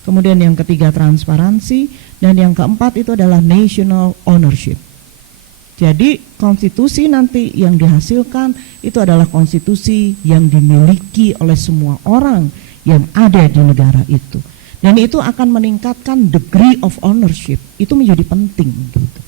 Kemudian yang ketiga transparansi, dan yang keempat itu adalah national ownership. Jadi konstitusi nanti yang dihasilkan itu adalah konstitusi yang dimiliki oleh semua orang yang ada di negara itu. Dan itu akan meningkatkan degree of ownership, itu menjadi penting gitu.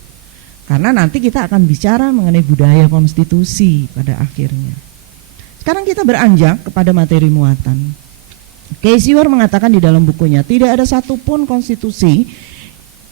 Karena nanti kita akan bicara mengenai budaya konstitusi pada akhirnya. Sekarang kita beranjak kepada materi muatan. Casey-Ward mengatakan di dalam bukunya, tidak ada satupun konstitusi,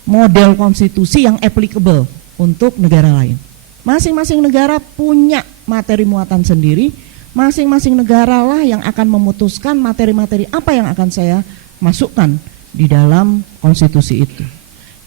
model konstitusi yang applicable untuk negara lain. Masing-masing negara punya materi muatan sendiri, masing-masing negara lah yang akan memutuskan materi-materi apa yang akan saya masukkan di dalam konstitusi itu.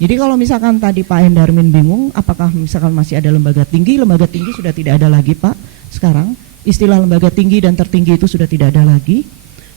Jadi kalau misalkan tadi Pak Endarmin bingung, apakah misalkan masih ada lembaga tinggi sudah tidak ada lagi Pak sekarang. Istilah lembaga tinggi dan tertinggi itu sudah tidak ada lagi.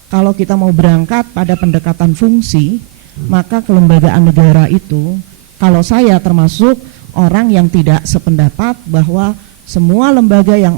Kalau kita mau berangkat pada pendekatan fungsi, maka kelembagaan negara itu, kalau saya termasuk orang yang tidak sependapat bahwa semua lembaga yang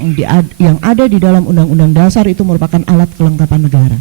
ada di dalam Undang-Undang Dasar itu merupakan alat kelengkapan negara.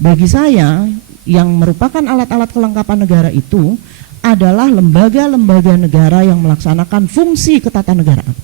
Bagi saya, yang merupakan alat-alat kelengkapan negara itu adalah lembaga-lembaga negara yang melaksanakan fungsi ketatanegaraan.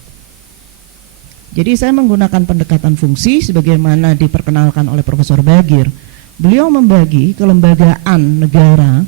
Jadi saya menggunakan pendekatan fungsi sebagaimana diperkenalkan oleh Profesor Bagir. Beliau membagi kelembagaan negara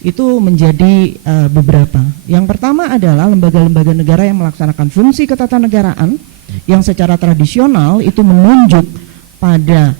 itu menjadi beberapa. Yang pertama adalah lembaga-lembaga negara yang melaksanakan fungsi ketatanegaraan yang secara tradisional itu menunjuk pada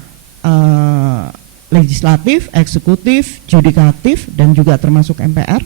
legislatif, eksekutif, judikatif, dan juga termasuk MPR.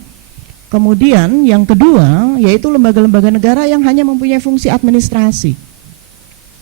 Kemudian yang kedua yaitu lembaga-lembaga negara yang hanya mempunyai fungsi administrasi.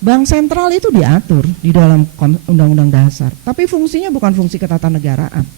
Bank sentral itu diatur di dalam Undang-Undang Dasar, tapi fungsinya bukan fungsi ketatanegaraan.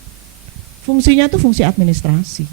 Fungsinya itu fungsi administrasi.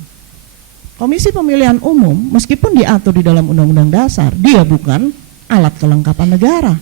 Komisi Pemilihan Umum meskipun diatur di dalam Undang-Undang Dasar, dia bukan alat kelengkapan negara.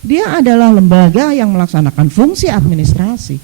Dia adalah lembaga yang melaksanakan fungsi administrasi.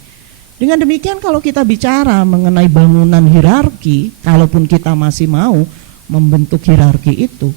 Dengan demikian kalau kita bicara mengenai bangunan hierarki, kalaupun kita masih mau membentuk hierarki itu,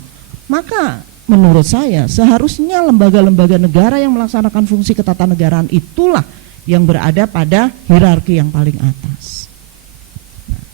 maka menurut saya seharusnya lembaga-lembaga negara yang melaksanakan fungsi ketatanegaraan itulah yang berada pada hierarki yang paling atas.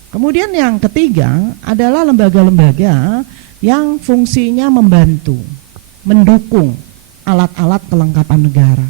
Kemudian yang ketiga adalah lembaga-lembaga yang fungsinya membantu, mendukung alat-alat kelengkapan negara.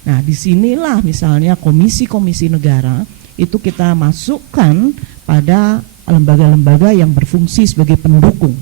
Nah, disinilah misalnya komisi-komisi negara itu kita masukkan pada lembaga-lembaga yang berfungsi sebagai pendukung,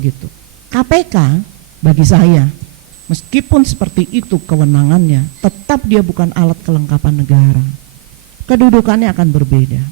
gitu. KPK bagi saya, meskipun seperti itu kewenangannya, tetap dia bukan alat kelengkapan negara. Kedudukannya akan berbeda.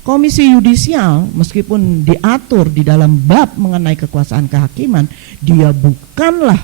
Komisi yudisial meskipun diatur di dalam bab mengenai kekuasaan kehakiman, dia bukanlah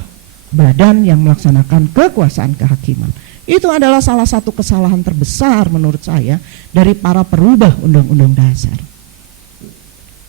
badan yang melaksanakan kekuasaan kehakiman. Itu adalah salah satu kesalahan terbesar menurut saya dari para perubah Undang-Undang Dasar.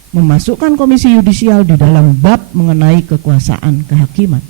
memasukkan komisi yudisial di dalam bab mengenai kekuasaan kehakiman.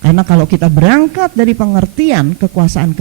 Karena kalau kita berangkat dari pengertian kekuasaan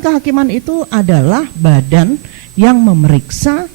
kehakiman itu adalah badan yang memeriksa,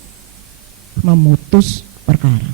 memutus perkara.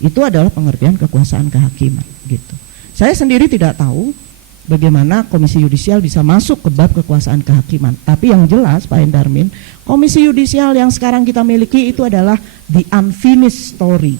Itu adalah pengertian kekuasaan kehakiman gitu. Saya sendiri tidak tahu bagaimana komisi yudisial bisa masuk ke bab kekuasaan kehakiman. Tapi yang jelas Pak Endarmin, komisi yudisial yang sekarang kita miliki itu adalah the unfinished story.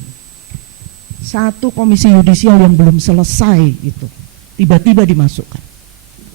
Satu komisi yudisial yang belum selesai itu tiba-tiba dimasukkan.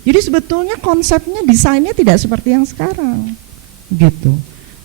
Jadi sebetulnya konsepnya, desainnya tidak seperti yang sekarang gitu.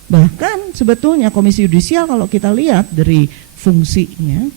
Bahkan sebetulnya komisi yudisial kalau kita lihat dari fungsinya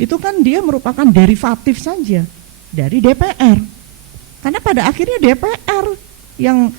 itu kan dia merupakan derivatif saja dari DPR. Karena pada akhirnya DPR yang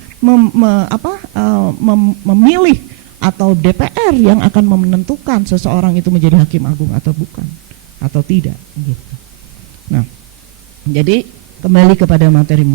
memilih, atau DPR yang akan menentukan seseorang itu menjadi hakim agung atau bukan, atau tidak gitu. Nah, jadi kembali kepada materi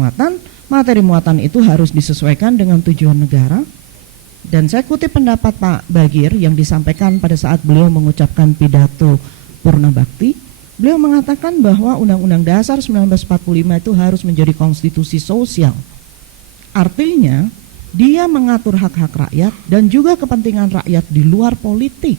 muatan itu harus disesuaikan dengan tujuan negara. Dan saya kutip pendapat Pak Bagir yang disampaikan pada saat beliau mengucapkan pidato Purna Bakti. Beliau mengatakan bahwa Undang-Undang Dasar 1945 itu harus menjadi konstitusi sosial. Artinya dia mengatur hak-hak rakyat dan juga kepentingan rakyat di luar politik,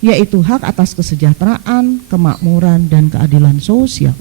yaitu hak atas kesejahteraan, kemakmuran, dan keadilan sosial.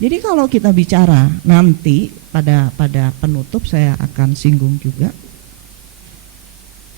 Jadi kalau kita bicara nanti pada penutup saya akan singgung juga,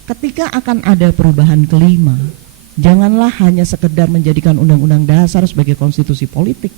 ketika akan ada perubahan kelima, janganlah hanya sekedar menjadikan Undang-Undang Dasar sebagai konstitusi politik.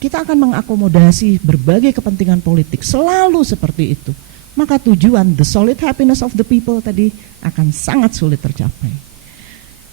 Kita akan mengakomodasi berbagai kepentingan politik, selalu seperti itu. Maka tujuan the solid happiness of the people tadi akan sangat sulit tercapai.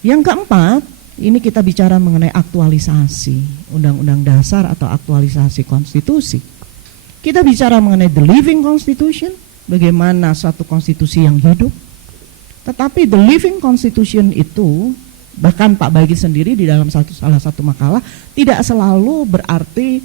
Yang keempat, ini kita bicara mengenai aktualisasi Undang-Undang Dasar atau aktualisasi konstitusi. Kita bicara mengenai the living constitution, bagaimana suatu konstitusi yang hidup. Tetapi the living constitution itu, bahkan Pak Bagir sendiri di dalam salah satu makalah, tidak selalu berarti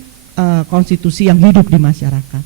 konstitusi yang hidup di masyarakat.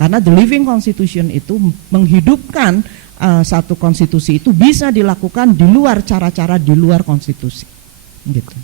Karena the living constitution itu menghidupkan satu konstitusi itu bisa dilakukan di luar cara-cara di luar konstitusi. Gitu.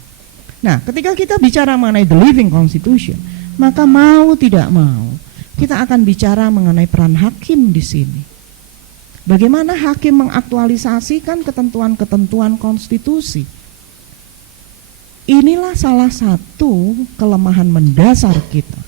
Nah, ketika kita bicara mengenai the living constitution, maka mau tidak mau kita akan bicara mengenai peran hakim di sini. Bagaimana hakim mengaktualisasikan ketentuan-ketentuan konstitusi. Inilah salah satu kelemahan mendasar kita,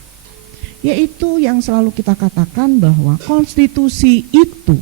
yaitu yang selalu kita katakan bahwa konstitusi itu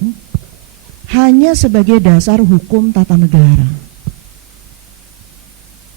hanya sebagai dasar hukum tata negara.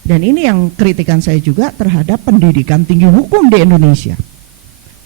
Dan ini yang kritikan saya juga terhadap pendidikan tinggi hukum di Indonesia.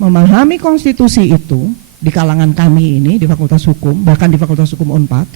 Memahami konstitusi itu di kalangan kami ini di Fakultas Hukum, bahkan di Fakultas Hukum Unpad,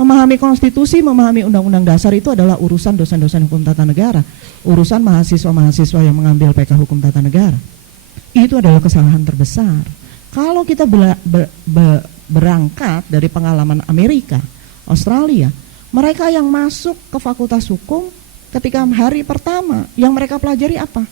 memahami konstitusi, memahami undang-undang dasar itu adalah urusan dosen-dosen hukum tata negara, urusan mahasiswa-mahasiswa yang mengambil PK Hukum Tata Negara. Itu adalah kesalahan terbesar. Kalau kita berangkat dari pengalaman Amerika, Australia, mereka yang masuk ke Fakultas Hukum ketika hari pertama yang mereka pelajari apa?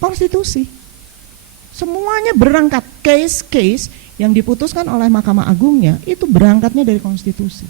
Konstitusi. Semuanya berangkat case-case yang diputuskan oleh Mahkamah Agungnya itu berangkatnya dari konstitusi.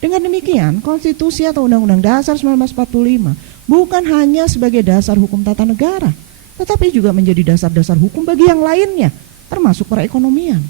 Dengan demikian, konstitusi atau Undang-Undang Dasar 1945 bukan hanya sebagai dasar hukum tata negara, tetapi juga menjadi dasar-dasar hukum bagi yang lainnya, termasuk perekonomian.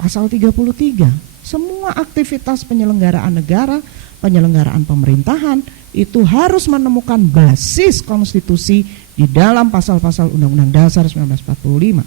Pasal 33, semua aktivitas penyelenggaraan negara, penyelenggaraan pemerintahan itu harus menemukan basis konstitusi di dalam pasal-pasal Undang-Undang Dasar 1945.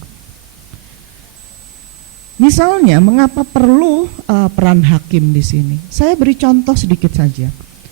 Misalnya, mengapa perlu peran hakim di sini? Saya beri contoh sedikit saja.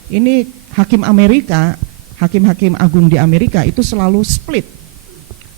Ini hakim Amerika, hakim-hakim agung di Amerika itu selalu split.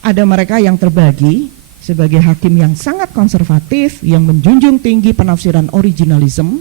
Ada mereka yang terbagi sebagai hakim yang sangat konservatif, yang menjunjung tinggi penafsiran originalism,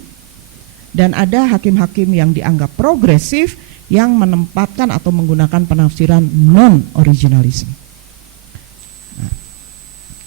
dan ada hakim-hakim yang dianggap progresif, yang menempatkan atau menggunakan penafsiran non-originalism. Nah,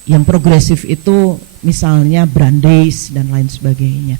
yang progresif itu misalnya Brandeis dan lain sebagainya,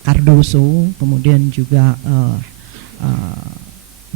Cardoso, kemudian juga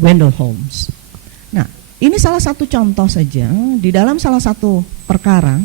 Wendell Holmes. Nah, ini salah satu contoh saja di dalam salah satu perkara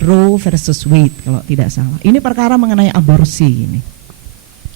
Roe versus Wade kalau tidak salah. Ini perkara mengenai aborsi ini.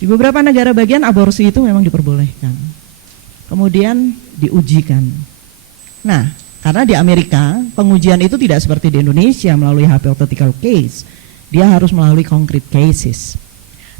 Di beberapa negara bagian aborsi itu memang diperbolehkan. Kemudian diujikan. Nah, karena di Amerika pengujian itu tidak seperti di Indonesia melalui hypothetical case. Dia harus melalui concrete cases.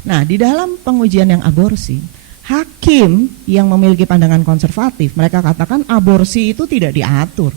Nah, di dalam pengujian yang aborsi, hakim yang memiliki pandangan konservatif, mereka katakan aborsi itu tidak diatur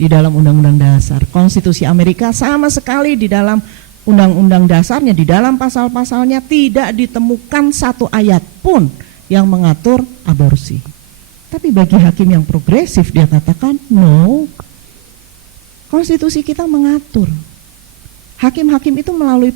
di dalam undang-undang dasar. Konstitusi Amerika sama sekali di dalam undang-undang dasarnya, di dalam pasal-pasalnya tidak ditemukan satu ayat pun yang mengatur aborsi. Tapi bagi hakim yang progresif dia katakan, no, konstitusi kita mengatur. Hakim-hakim itu melalui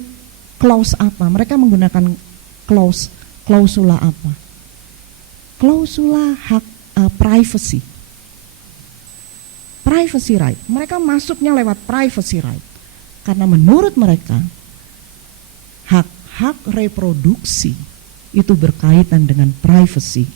clause apa? Mereka menggunakan klausula apa? Klausula hak privacy. Privacy right. Mereka masuknya lewat privacy right. Karena menurut mereka hak-hak reproduksi itu berkaitan dengan privacy.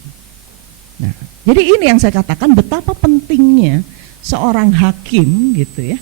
Nah, jadi ini yang saya katakan betapa pentingnya seorang hakim gitu ya.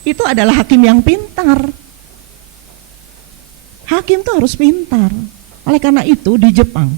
Itu adalah hakim yang pintar. Hakim itu harus pintar. Oleh karena itu di Jepang,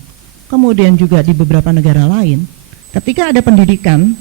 kemudian juga di beberapa negara lain, ketika ada pendidikan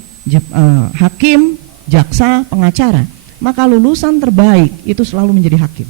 hakim, jaksa, pengacara, maka lulusan terbaik itu selalu menjadi hakim.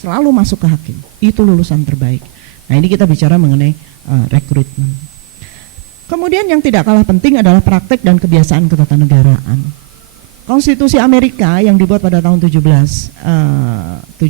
Selalu masuk ke hakim. Itu lulusan terbaik. Nah, ini kita bicara mengenai rekrutmen. Kemudian yang tidak kalah penting adalah praktek dan kebiasaan ketatanegaraan. Konstitusi Amerika yang dibuat pada tahun 1787,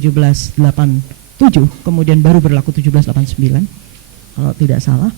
kemudian baru berlaku 1789, kalau tidak salah.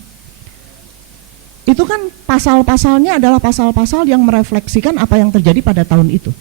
Itu kan pasal-pasalnya adalah pasal-pasal yang merefleksikan apa yang terjadi pada tahun itu.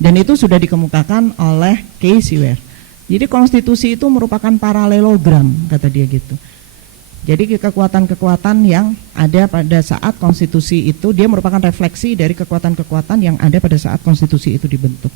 Dan itu sudah dikemukakan oleh Casey Ware. Jadi konstitusi itu merupakan paralelogram, kata dia gitu. Jadi kekuatan-kekuatan yang ada pada saat konstitusi itu, dia merupakan refleksi dari kekuatan-kekuatan yang ada pada saat konstitusi itu dibentuk.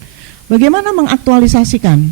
Bagaimana mengaktualisasikan?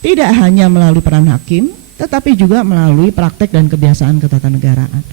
Tidak hanya melalui peran hakim, tetapi juga melalui praktek dan kebiasaan ketatanegaraan.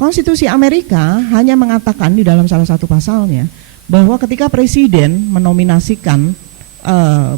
Konstitusi Amerika hanya mengatakan di dalam salah satu pasalnya bahwa ketika presiden menominasikan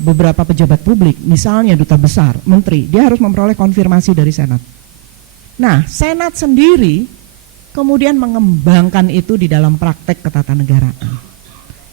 beberapa pejabat publik, misalnya duta besar, menteri, dia harus memperoleh konfirmasi dari Senat. Nah, Senat sendiri kemudian mengembangkan itu di dalam praktek ketatanegaraan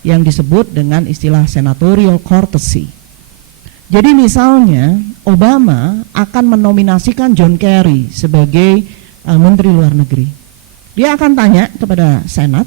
yang disebut dengan istilah senatorial courtesy. Jadi misalnya Obama akan menominasikan John Kerry sebagai menteri luar negeri. Dia akan tanya kepada Senat,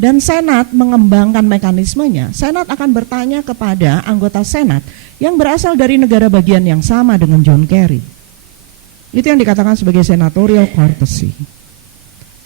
dan Senat mengembangkan mekanismenya. Senat akan bertanya kepada anggota Senat yang berasal dari negara bagian yang sama dengan John Kerry. Itu yang dikatakan sebagai senatorial courtesy.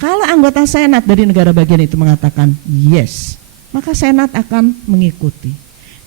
Kalau anggota Senat dari negara bagian itu mengatakan yes, maka Senat akan mengikuti.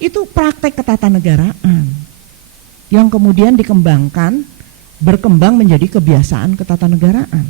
Itu praktek ketatanegaraan yang kemudian berkembang menjadi kebiasaan ketatanegaraan.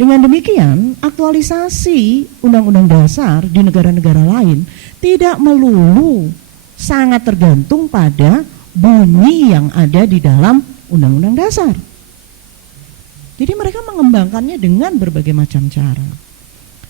Dengan demikian, aktualisasi Undang-Undang Dasar di negara-negara lain tidak melulu sangat tergantung pada bunyi yang ada di dalam Undang-Undang Dasar. Jadi mereka mengembangkannya dengan berbagai macam cara.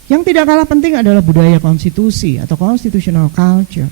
Yang tidak kalah penting adalah budaya konstitusi atau constitutional culture.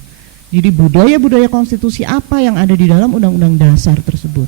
Jadi budaya-budaya konstitusi apa yang ada di dalam Undang-Undang Dasar tersebut.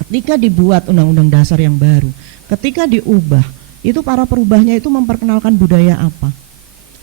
Ketika dibuat Undang-Undang Dasar yang baru, ketika diubah, itu para perubahnya itu memperkenalkan budaya apa.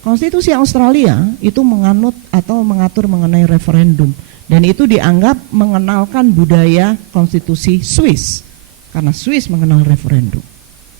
Konstitusi Australia itu menganut atau mengatur mengenai referendum, dan itu dianggap mengenalkan budaya konstitusi Swiss, karena Swiss mengenal referendum,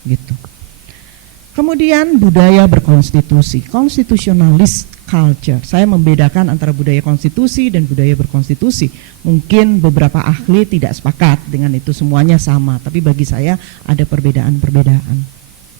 gitu. Kemudian budaya berkonstitusi, constitutionalist culture. Saya membedakan antara budaya konstitusi dan budaya berkonstitusi. Mungkin beberapa ahli tidak sepakat dengan itu, semuanya sama, tapi bagi saya ada perbedaan-perbedaan.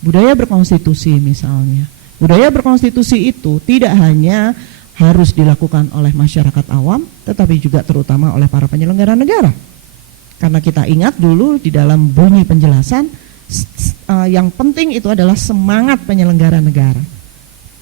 Budaya berkonstitusi misalnya, budaya berkonstitusi itu tidak hanya harus dilakukan oleh masyarakat awam, tetapi juga terutama oleh para penyelenggara negara. Karena kita ingat dulu di dalam bunyi penjelasan, yang penting itu adalah semangat penyelenggara negara.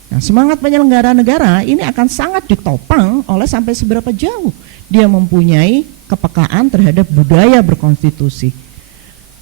Nah, semangat penyelenggara negara ini akan sangat ditopang oleh sampai seberapa jauh dia mempunyai kepekaan terhadap budaya berkonstitusi.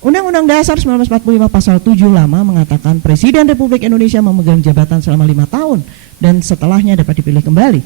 Undang-Undang Dasar 1945 pasal 7 lama mengatakan Presiden Republik Indonesia memegang jabatan selama 5 tahun dan setelahnya dapat dipilih kembali.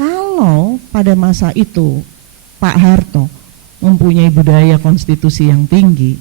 Kalau pada masa itu Pak Harto mempunyai budaya konstitusi yang tinggi.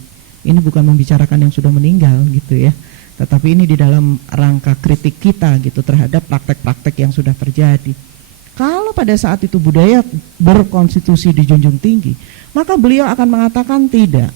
Ini bukan membicarakan yang sudah meninggal gitu ya, tetapi ini di dalam rangka kritik kita gitu terhadap praktek-praktek yang sudah terjadi. Kalau pada saat itu budaya berkonstitusi dijunjung tinggi, maka beliau akan mengatakan tidak,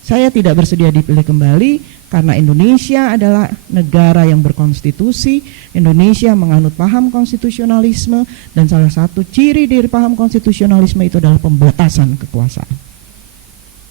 saya tidak bersedia dipilih kembali karena Indonesia adalah negara yang berkonstitusi, Indonesia menganut paham konstitusionalisme, dan salah satu ciri dari paham konstitusionalisme itu adalah pembatasan kekuasaan.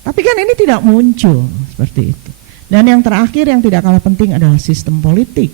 Tapi kan ini tidak muncul seperti itu. Dan yang terakhir yang tidak kalah penting adalah sistem politik.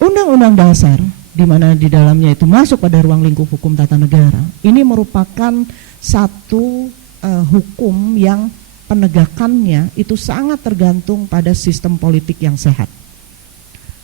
Undang-undang dasar, di mana di dalamnya itu masuk pada ruang lingkup hukum tata negara, ini merupakan satu hukum yang penegakannya itu sangat tergantung pada sistem politik yang sehat.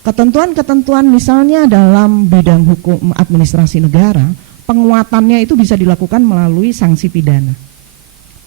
Ketentuan-ketentuan misalnya dalam bidang hukum administrasi negara, penguatannya itu bisa dilakukan melalui sanksi pidana.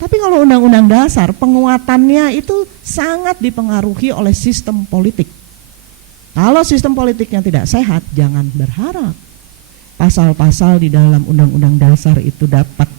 Tapi kalau undang-undang dasar, penguatannya itu sangat dipengaruhi oleh sistem politik. Kalau sistem politiknya tidak sehat, jangan berharap pasal-pasal di dalam undang-undang dasar itu dapat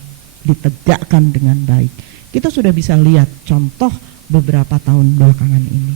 ditegakkan dengan baik. Kita sudah bisa lihat contoh beberapa tahun belakangan ini.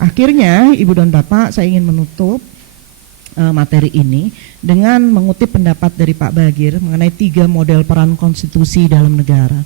Akhirnya, Ibu dan Bapak, saya ingin menutup materi ini dengan mengutip pendapat dari Pak Bagir mengenai 3 model peran konstitusi dalam negara.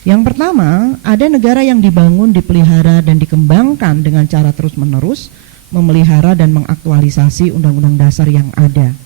Yang pertama, ada negara yang dibangun, dipelihara, dan dikembangkan dengan cara terus-menerus memelihara dan mengaktualisasi undang-undang dasar yang ada.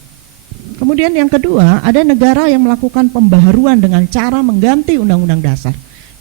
Kemudian yang kedua, ada negara yang melakukan pembaharuan dengan cara mengganti undang-undang dasar.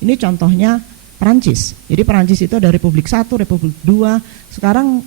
Ini contohnya Perancis. Jadi Perancis itu ada Republik 1, Republik 2, sekarang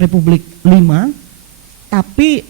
Republik 5, tapi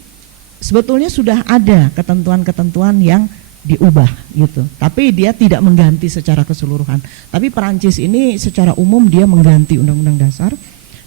sebetulnya sudah ada ketentuan-ketentuan yang diubah gitu. Tapi dia tidak mengganti secara keseluruhan. Tapi Perancis ini secara umum dia mengganti undang-undang dasar.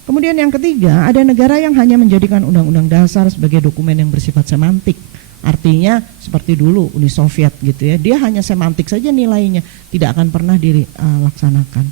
Kemudian yang ketiga, ada negara yang hanya menjadikan undang-undang dasar sebagai dokumen yang bersifat semantik. Artinya seperti dulu Uni Soviet gitu ya. Dia hanya semantik saja nilainya, tidak akan pernah dilaksanakan.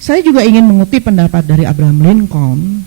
Saya juga ingin mengutip pendapat dari Abraham Lincoln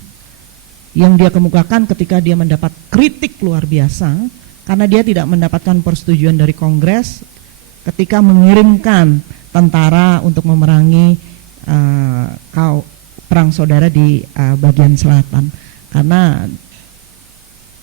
yang dia kemukakan ketika dia mendapat kritik luar biasa karena dia tidak mendapatkan persetujuan dari Kongres ketika mengirimkan tentara untuk memerangi perang saudara di bagian selatan, karena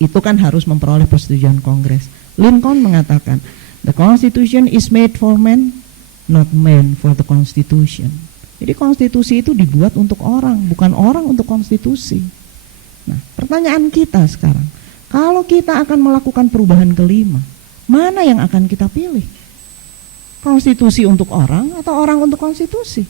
itu kan harus memperoleh persetujuan Kongres. Lincoln mengatakan, the Constitution is made for man, not man for the Constitution. Jadi konstitusi itu dibuat untuk orang, bukan orang untuk konstitusi. Nah, pertanyaan kita sekarang, kalau kita akan melakukan perubahan kelima, mana yang akan kita pilih? Konstitusi untuk orang atau orang untuk konstitusi?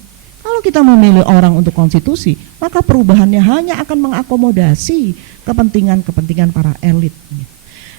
Kalau kita memilih orang untuk konstitusi, maka perubahannya hanya akan mengakomodasi kepentingan-kepentingan para elit.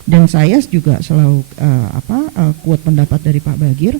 Dan saya juga selalu quote pendapat dari Pak Bagir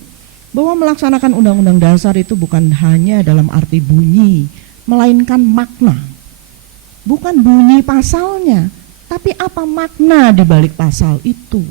bahwa melaksanakan undang-undang dasar itu bukan hanya dalam arti bunyi, melainkan makna. Bukan bunyi pasalnya, tapi apa makna di balik pasal itu.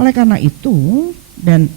Oleh karena itu, dan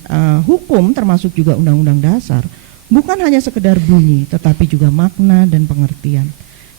hukum termasuk juga undang-undang dasar bukan hanya sekedar bunyi, tetapi juga makna dan pengertian.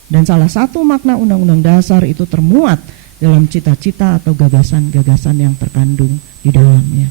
Dan salah satu makna undang-undang dasar itu termuat dalam cita-cita atau gagasan-gagasan yang terkandung di dalamnya.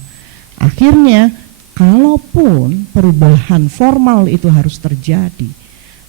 Akhirnya, kalaupun perubahan formal itu harus terjadi,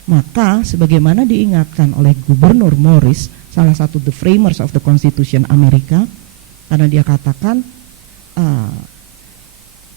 maka sebagaimana diingatkan oleh Gubernur Morris, salah satu the framers of the Constitution Amerika, karena dia katakan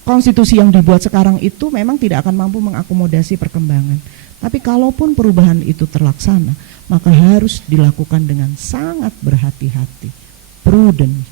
konstitusi yang dibuat sekarang itu memang tidak akan mampu mengakomodasi perkembangan. Tapi kalaupun perubahan itu terlaksana, maka harus dilakukan dengan sangat berhati-hati. Prudent,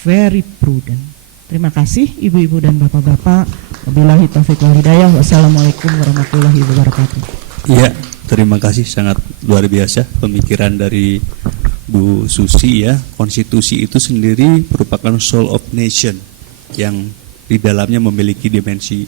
very prudent. Terima kasih ibu-ibu dan bapak-bapak. Wabillahi taufiq wal hidayah. Wassalamualaikum warahmatullahi wabarakatuh. Iya, terima kasih, sangat luar biasa pemikiran dari Bu Susi ya. Konstitusi itu sendiri merupakan soul of nation yang di dalamnya memiliki dimensi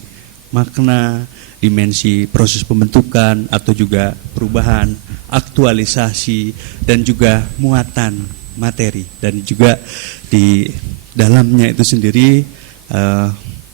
makna, dimensi proses pembentukan atau juga perubahan, aktualisasi, dan juga muatan materi. Dan juga di dalamnya itu sendiri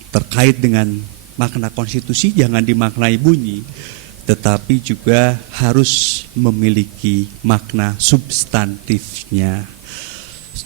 terkait dengan makna konstitusi jangan dimaknai bunyi, tetapi juga harus memiliki makna substantifnya.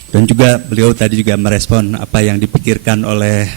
Dan juga beliau tadi juga merespon apa yang dipikirkan oleh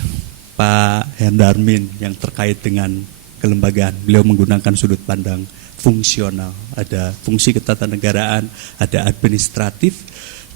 Pak Hendarmin yang terkait dengan kelembagaan. Beliau menggunakan sudut pandang fungsional, ada fungsi ketatanegaraan, ada administratif,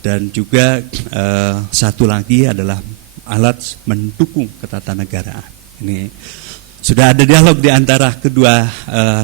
dan juga satu lagi adalah alat mendukung ketatanegaraan. Ini sudah ada dialog di antara kedua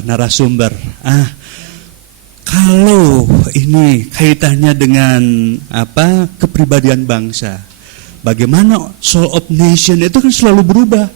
narasumber. Kalau ini kaitannya dengan kepribadian bangsa, bagaimana soul of nation itu kan selalu berubah.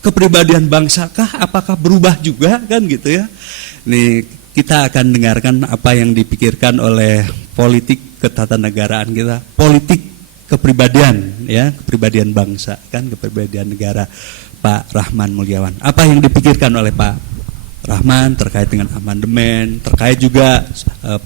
Kepribadian bangsa kah? Apakah berubah juga kan gitu ya? Nih kita akan dengarkan apa yang dipikirkan oleh politik ketatanegaraan kita, politik kepribadian ya, kepribadian bangsa kan, kepribadian negara, Pak Rahman Mulyawan. Apa yang dipikirkan oleh Pak Rahman terkait dengan amandemen, terkait juga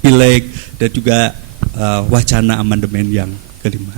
pileg dan juga wacana amandemen yang kelima.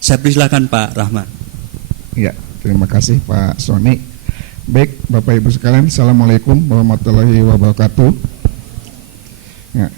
Saya persilakan Pak Rahman. Ya, terima kasih Pak Sony. Baik, Bapak Ibu sekalian, Assalamualaikum warahmatullahi wabarakatuh. Ya,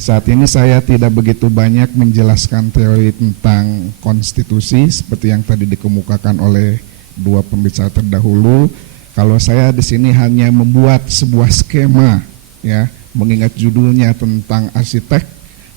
saat ini saya tidak begitu banyak menjelaskan teori tentang konstitusi seperti yang tadi dikemukakan oleh dua pembicara terdahulu. Kalau saya di sini hanya membuat sebuah skema, ya, mengingat judulnya tentang arsitek,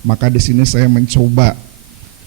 maka di sini saya mencoba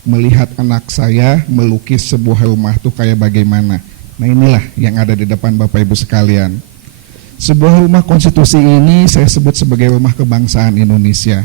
melihat anak saya melukis sebuah rumah itu kayak bagaimana. Nah inilah yang ada di depan Bapak Ibu sekalian. Sebuah rumah konstitusi ini saya sebut sebagai rumah kebangsaan Indonesia.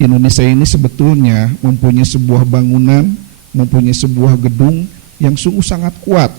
Indonesia ini sebetulnya mempunyai sebuah bangunan, mempunyai sebuah gedung yang sungguh sangat kuat,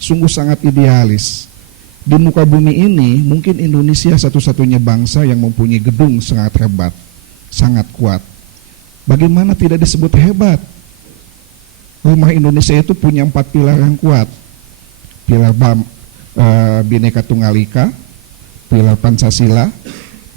sungguh sangat idealis. Di muka bumi ini mungkin Indonesia satu-satunya bangsa yang mempunyai gedung sangat hebat, sangat kuat. Bagaimana tidak disebut hebat? Rumah Indonesia itu punya 4 pilar yang kuat. Pilar Bhinneka Tunggal Ika, pilar Pancasila,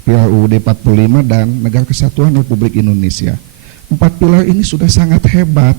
pilar UUD 45, dan Negara Kesatuan Republik Indonesia. 4 pilar ini sudah sangat hebat.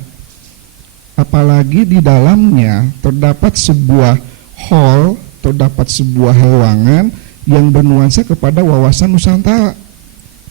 Apalagi di dalamnya terdapat sebuah hall, terdapat sebuah ruangan yang bernuansa kepada wawasan Nusantara.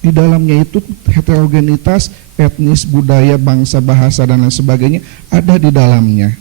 Di dalamnya itu heterogenitas etnis, budaya, bangsa, bahasa, dan lain sebagainya ada di dalamnya.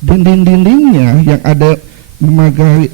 Dinding-dindingnya yang ada memagai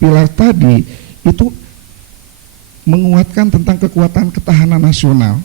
pilar tadi itu menguatkan tentang kekuatan ketahanan nasional.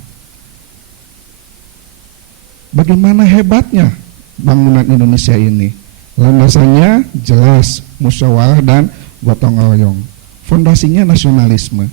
Bagaimana hebatnya bangunan Indonesia ini? Landasannya jelas, musyawarah dan gotong royong. Fondasinya nasionalisme.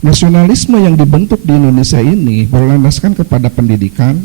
Nasionalisme yang dibentuk di Indonesia ini berlandaskan kepada pendidikan,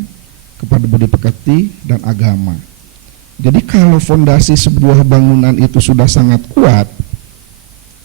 kepada budi pekerti, dan agama. Jadi kalau fondasi sebuah bangunan itu sudah sangat kuat,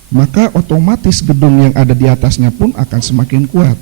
maka otomatis gedung yang ada di atasnya pun akan semakin kuat.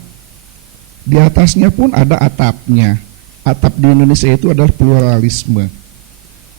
Di atasnya pun ada atapnya. Atap di Indonesia itu adalah pluralisme.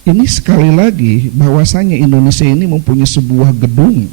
Ini sekali lagi bahwasanya Indonesia ini mempunyai sebuah gedung,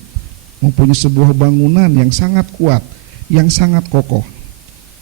mempunyai sebuah bangunan yang sangat kuat, yang sangat kokoh.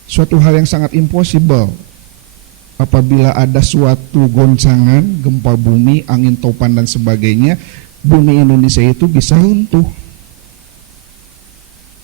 Suatu hal yang sangat impossible. Apabila ada suatu goncangan, gempa bumi, angin topan dan sebagainya, bumi Indonesia itu bisa runtuh.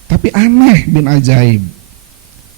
Tapi aneh bin ajaib,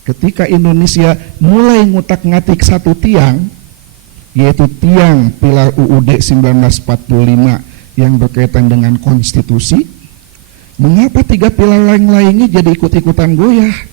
ketika Indonesia mulai ngutak-ngatik satu tiang, yaitu tiang pilar UUD 1945 yang berkaitan dengan konstitusi, mengapa 3 pilar lain-lainnya jadi ikut-ikutan goyah?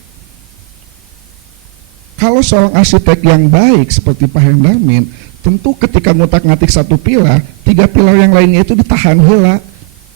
Kalau seorang arsitek yang baik seperti Pak Hendarmin, tentu ketika ngutak-ngatik satu pilar, 3 pilar yang lainnya itu ditahan heula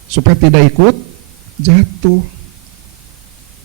supaya tidak ikut jatuh.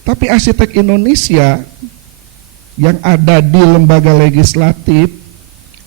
Tapi arsitek Indonesia yang ada di lembaga legislatif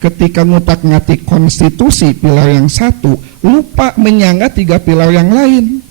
ketika ngutak-ngatik konstitusi pilar yang satu, lupa menyangga 3 pilar yang lain.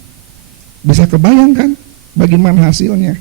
Bisa kebayangkan bagaimana hasilnya?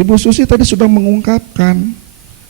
Ibu Susi tadi sudah mengungkapkan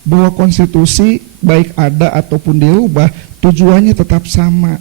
bahwa konstitusi baik ada ataupun dirubah tujuannya tetap sama,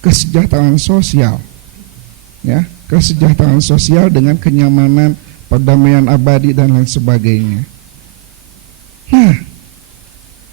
kesejahteraan sosial, ya, kesejahteraan sosial dengan kenyamanan, perdamaian abadi dan lain sebagainya. Nah,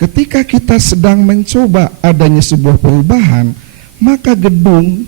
ketika kita sedang mencoba adanya sebuah perubahan, maka gedung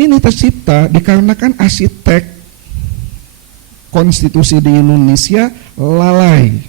ini tercipta dikarenakan arsitek konstitusi di Indonesia lalai.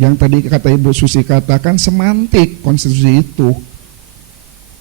Yang tadi kata Ibu Susi katakan semantik konstitusi itu.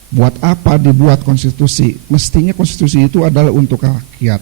Buat apa dibuat konstitusi? Mestinya konstitusi itu adalah untuk rakyat.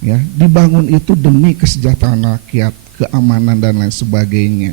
Ya, dibangun itu demi kesejahteraan rakyat, keamanan dan lain sebagainya.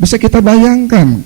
Bisa kita bayangkan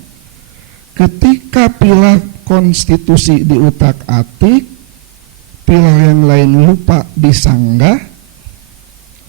ketika pilar konstitusi diutak-atik, pilar yang lain lupa disanggah,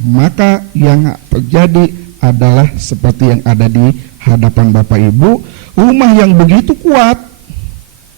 maka yang terjadi adalah seperti yang ada di hadapan Bapak Ibu, rumah yang begitu kuat,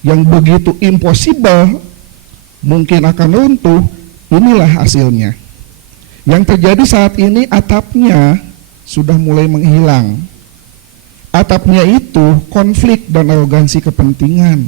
yang begitu impossible, mungkin akan runtuh. Inilah hasilnya. Yang terjadi saat ini, atapnya sudah mulai menghilang. Atapnya itu konflik dan arogansi kepentingan.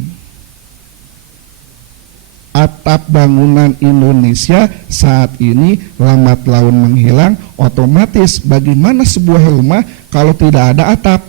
Atap bangunan Indonesia saat ini lambat laun menghilang. Otomatis bagaimana sebuah rumah kalau tidak ada atap?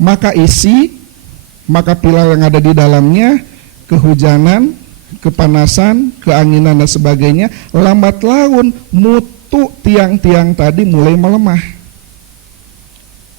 Maka maka pilar yang ada di dalamnya, kehujanan, kepanasan, keanginan dan sebagainya, lambat laun mutu tiang-tiang tadi mulai melemah.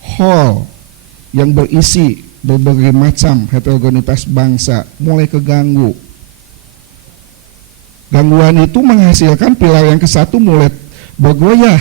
Hall yang berisi berbagai macam heterogenitas bangsa mulai keganggu. Gangguan itu menghasilkan pilar yang ke-1 mulai bergoyah.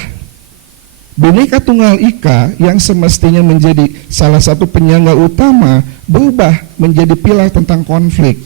Bhinneka Tunggal Ika yang semestinya menjadi salah satu penyangga utama berubah menjadi pilar tentang konflik.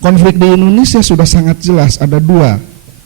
Konflik di Indonesia sudah sangat jelas, ada 2,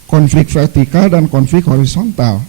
konflik vertikal dan konflik horizontal.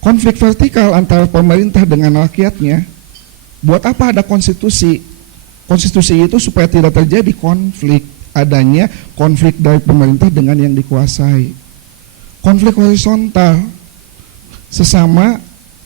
Konflik vertikal antara pemerintah dengan rakyatnya. Buat apa ada konstitusi? Konstitusi itu supaya tidak terjadi konflik, adanya konflik dari pemerintah dengan yang dikuasai. Konflik horizontal, sesama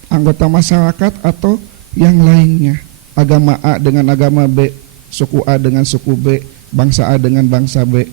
anggota masyarakat atau yang lainnya, agama A dengan agama B, suku A dengan suku B, bangsa A dengan bangsa B.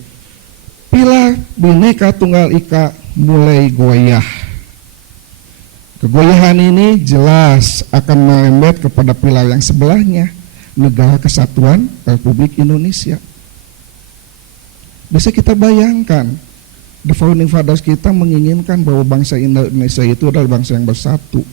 Pilar Bhinneka Tunggal Ika mulai goyah. Kegoyahan ini jelas akan merembet kepada pilar yang sebelahnya, Negara Kesatuan Republik Indonesia. Bisa kita bayangkan, the founding fathers kita menginginkan bahwa bangsa Indonesia itu adalah bangsa yang bersatu.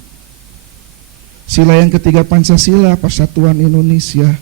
Sila yang ketiga Pancasila, Persatuan Indonesia.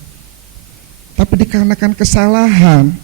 Tapi dikarenakan kesalahan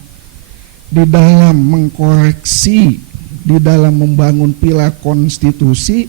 di dalam mengkoreksi, di dalam membangun pilar konstitusi,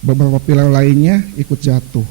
beberapa pilar lainnya ikut jatuh.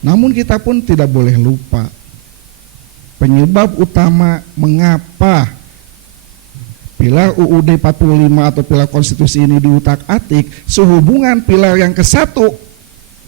Namun kita pun tidak boleh lupa penyebab utama mengapa pilar UUD 45 atau pilar konstitusi ini diutak-atik sehubungan pilar yang ke-1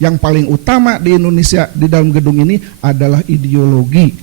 yang paling utama di Indonesia di dalam gedung ini adalah ideologi.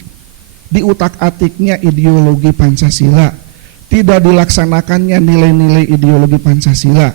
Diutak-atiknya ideologi Pancasila, tidak dilaksanakannya nilai-nilai ideologi Pancasila.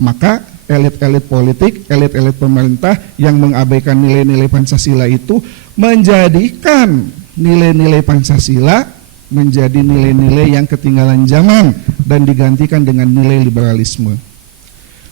Maka elit-elit politik, elit-elit pemerintah yang mengabaikan nilai-nilai Pancasila itu menjadikan nilai-nilai Pancasila menjadi nilai-nilai yang ketinggalan zaman dan digantikan dengan nilai liberalisme.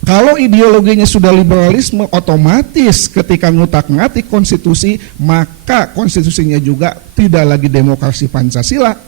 Kalau ideologinya sudah liberalisme, otomatis ketika ngutak-ngatik konstitusi, maka konstitusinya juga tidak lagi demokrasi Pancasila,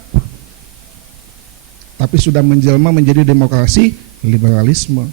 tapi sudah menjelma menjadi demokrasi liberalisme.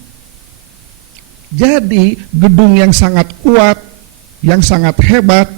Jadi gedung yang sangat kuat, yang sangat hebat,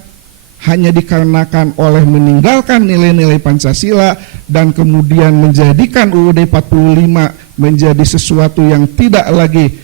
hanya dikarenakan oleh meninggalkan nilai-nilai Pancasila dan kemudian menjadikan UUD 45 menjadi sesuatu yang tidak lagi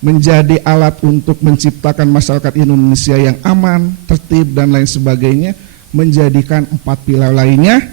menjadi alat untuk menciptakan masyarakat Indonesia yang aman, tertib dan lain sebagainya, menjadikan 4 pilar lainnya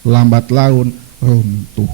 lambat laun runtuh.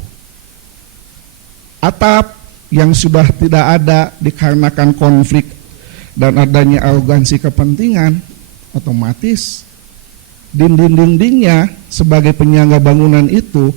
Atap yang sudah tidak ada dikarenakan konflik dan adanya arogansi kepentingan, otomatis dinding-dindingnya sebagai penyangga bangunan itu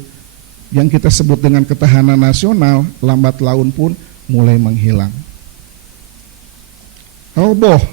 yang kita sebut dengan ketahanan nasional lambat laun pun mulai menghilang. Roboh.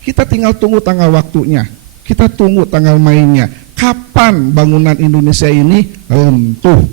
Kita tinggal tunggu tanggal waktunya, kita tunggu tanggal mainnya. Kapan bangunan Indonesia ini runtuh?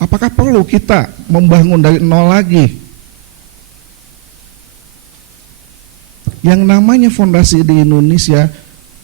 Apakah perlu kita membangun dari nol lagi? Yang namanya fondasi di Indonesia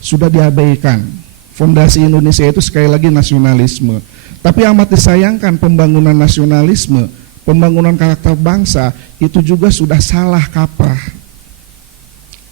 sudah diabaikan. Fondasi Indonesia itu sekali lagi nasionalisme. Tapi amat disayangkan pembangunan nasionalisme, pembangunan karakter bangsa itu juga sudah salah kaprah.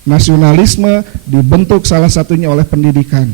Nasionalisme dibentuk salah satunya oleh pendidikan.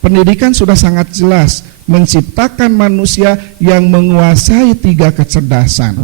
Pendidikan sudah sangat jelas menciptakan manusia yang menguasai 3 kecerdasan.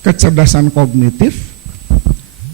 Kecerdasan kognitif,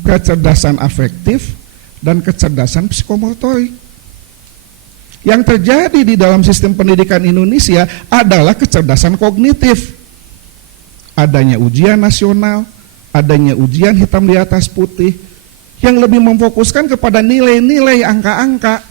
kecerdasan afektif, dan kecerdasan psikomotorik. Yang terjadi di dalam sistem pendidikan Indonesia adalah kecerdasan kognitif. Adanya ujian nasional, adanya ujian hitam di atas putih, yang lebih memfokuskan kepada nilai-nilai angka-angka,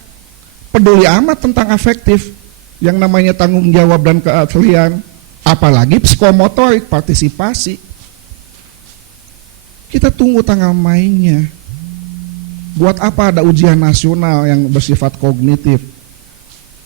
peduli amat tentang afektif, yang namanya tanggung jawab dan keahlian, apalagi psikomotorik, partisipasi. Kita tunggu tanggal mainnya. Buat apa ada ujian nasional yang bersifat kognitif?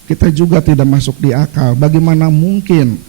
Kita juga tidak masuk di akal. Bagaimana mungkin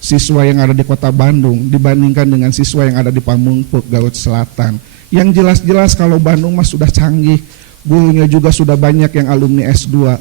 siswa yang ada di Kota Bandung dibandingkan dengan siswa yang ada di Pamengpeuk, Garut Selatan? Yang jelas-jelas kalau Bandung mah sudah canggih, gurunya juga sudah banyak yang alumni S2.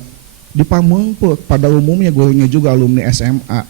Di Pamengpeuk pada umumnya gurunya juga alumni SMA.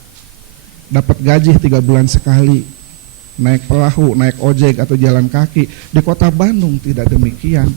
Dapat gaji 3 bulan sekali, naik perahu, naik ojek atau jalan kaki. Di Kota Bandung tidak demikian.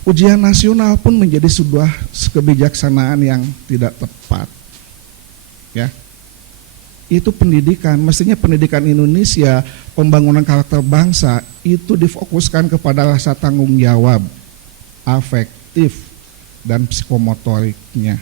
Ujian nasional pun menjadi sebuah kebijaksanaan yang tidak tepat. Ya. Itu pendidikan, mestinya pendidikan Indonesia, pembangunan karakter bangsa itu difokuskan kepada rasa tanggung jawab, afektif, dan psikomotoriknya.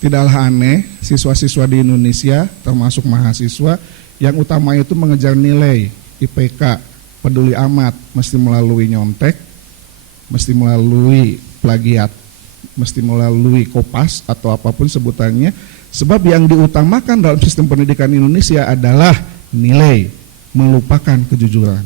Tidaklah aneh siswa-siswa di Indonesia termasuk mahasiswa yang utama itu mengejar nilai, IPK, peduli amat, mesti melalui nyontek, mesti melalui plagiat, mesti melalui kopas atau apapun sebutannya. Sebab yang diutamakan dalam sistem pendidikan Indonesia adalah nilai, melupakan kejujuran.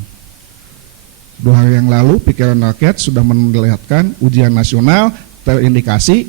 2 hari yang lalu pikiran rakyat sudah memperlihatkan ujian nasional terindikasi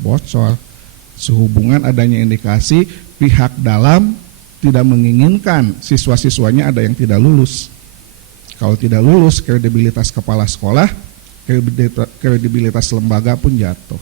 bocor. Sehubungan adanya indikasi pihak dalam tidak menginginkan siswa-siswanya ada yang tidak lulus. Kalau tidak lulus, kredibilitas kepala sekolah, kredibilitas lembaga pun jatuh.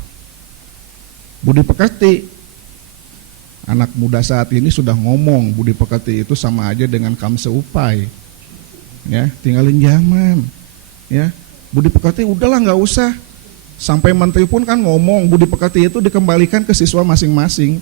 Budi pekerti. Anak muda saat ini sudah ngomong budi pekerti itu sama aja dengan kamseupai. Ya, tinggalin zaman. Ya, budi pekerti udahlah nggak usah. Sampai menteri pun kan ngomong budi pekerti itu dikembalikan ke siswa masing-masing,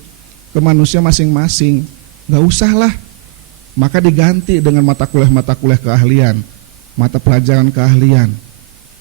ke manusia masing-masing. Nggak usah lah. Maka diganti dengan mata kuliah keahlian, mata pelajaran keahlian.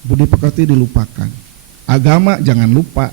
Budi pekerti dilupakan. Agama jangan lupa.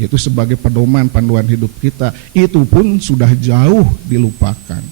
Itu sebagai pedoman panduan hidup kita, itu pun sudah jauh dilupakan.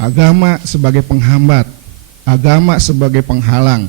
Agama sebagai penghambat, agama sebagai penghalang,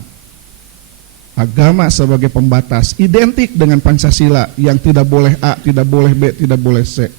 agama sebagai pembatas, identik dengan Pancasila yang tidak boleh A, tidak boleh B, tidak boleh C.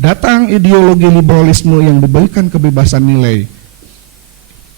Datang ideologi liberalisme yang diberikan kebebasan nilai.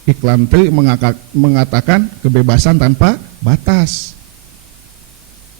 Iklan Tri mengatakan kebebasan tanpa batas.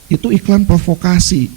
Itu iklan provokasi,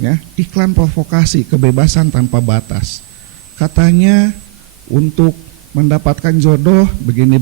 ya, iklan provokasi, kebebasan tanpa batas. Katanya untuk mendapatkan jodoh begini,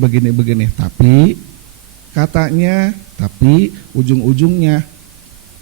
tapi katanya, tapi ujung-ujungnya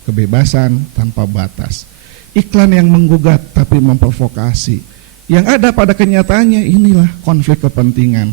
kebebasan tanpa batas. Iklan yang menggugat tapi memprovokasi. Yang ada pada kenyataannya inilah konflik kepentingan.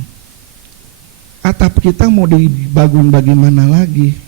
Atap kita mau dibangun bagaimana lagi?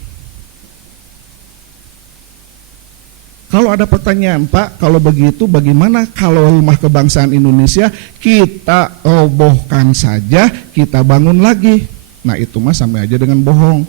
Kalau ada pertanyaan, Pak, kalau begitu bagaimana kalau rumah kebangsaan Indonesia kita robohkan saja, kita bangun lagi? Nah itu mah sama aja dengan bohong.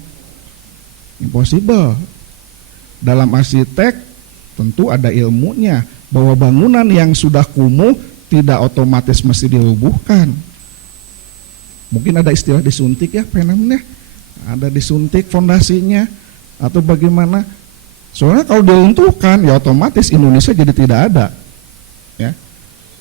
Impossible. Dalam arsitek tentu ada ilmunya, bahwa bangunan yang sudah kumuh tidak otomatis mesti dirubuhkan. Mungkin ada istilah disuntik ya, penamnya. Ada disuntik fondasinya atau bagaimana? Soalnya kalau diruntuhkan ya otomatis Indonesia jadi tidak ada. Ya.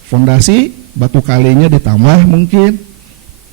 Fondasi batu kalinya ditambah mungkin,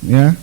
ya.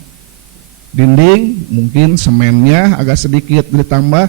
Dinding mungkin semennya agak sedikit ditambah,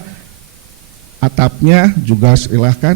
atapnya juga silahkan.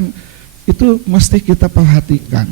Itu mesti kita perhatikan.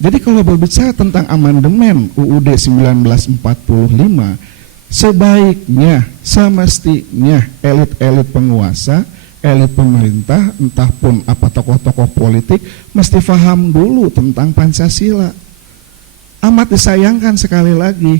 Jadi kalau berbicara tentang amandemen UUD 1945, sebaiknya, semestinya elit-elit penguasa, elit pemerintah, entah pun apa tokoh-tokoh politik, mesti paham dulu tentang Pancasila. Amat disayangkan sekali lagi,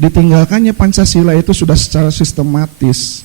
ditinggalkannya Pancasila itu sudah secara sistematis.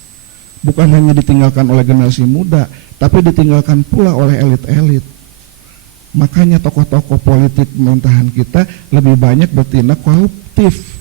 Bukan hanya ditinggalkan oleh generasi muda, tapi ditinggalkan pula oleh elit-elit. Makanya tokoh-tokoh politik pemerintahan kita lebih banyak bertindak koruptif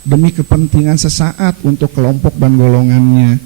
demi kepentingan sesaat untuk kelompok dan golongannya.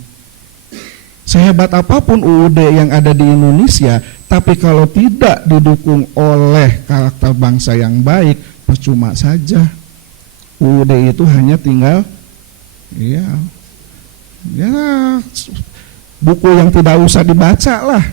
Sehebat apapun UUD yang ada di Indonesia, tapi kalau tidak didukung oleh karakter bangsa yang baik, percuma saja. UUD itu hanya tinggal ya buku yang tidak usah dibaca lah,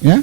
ya.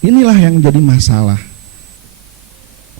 Inilah yang jadi masalah.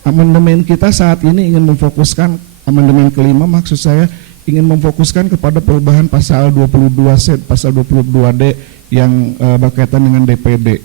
Amandemen kita saat ini ingin memfokuskan, amandemen kelima maksud saya, ingin memfokuskan kepada perubahan pasal 22C, pasal 22D yang berkaitan dengan DPD,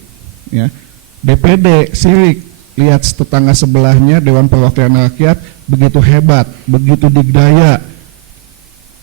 ya. DPD sirik, lihat tetangga sebelahnya Dewan Perwakilan Rakyat begitu hebat, begitu digdaya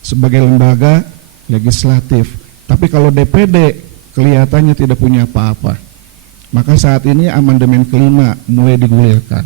sebagai lembaga legislatif. Tapi kalau DPD kelihatannya tidak punya apa-apa. Maka saat ini amandemen kelima mulai digulirkan.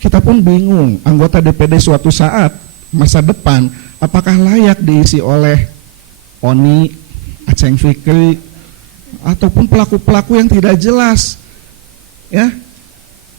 Kita pun bingung, anggota DPD suatu saat masa depan apakah layak diisi oleh Oni, Aceng Fikri, ataupun pelaku-pelaku yang tidak jelas, ya.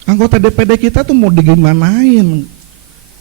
Anggota DPD kita tuh mau digimanain?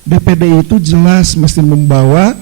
DPD itu jelas mesti membawa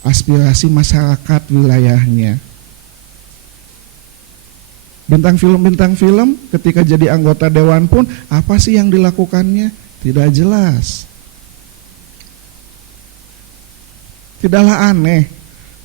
aspirasi masyarakat wilayahnya. Bintang film ketika jadi anggota dewan pun apa sih yang dilakukannya? Tidak jelas. Tidaklah aneh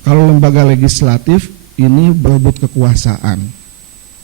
kalau lembaga legislatif ini berebut kekuasaan,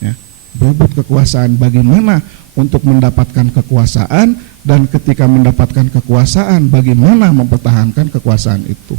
ya, berebut kekuasaan. Bagaimana untuk mendapatkan kekuasaan, dan ketika mendapatkan kekuasaan bagaimana mempertahankan kekuasaan itu.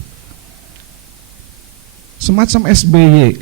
Semacam SBY,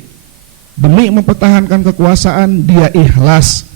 demi mempertahankan kekuasaan dia ikhlas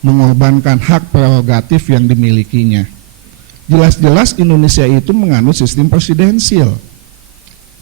mengorbankan hak prerogatif yang dimilikinya. Jelas-jelas Indonesia itu menganut sistem presidensil.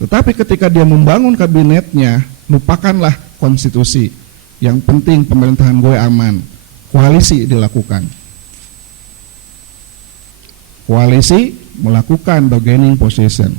Tetapi ketika dia membangun kabinetnya, lupakanlah konstitusi. Yang penting pemerintahan gue aman. Koalisi dilakukan. Koalisi melakukan bargaining position.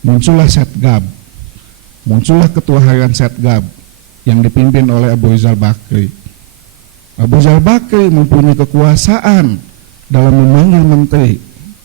Muncullah Setgab. Muncullah ketua harian Setgab yang dipimpin oleh Abu Rizal Bakri. Abu Rizal Bakri mempunyai kekuasaan dalam memanggil menteri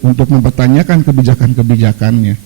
untuk mempertanyakan kebijakan-kebijakannya.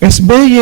SBY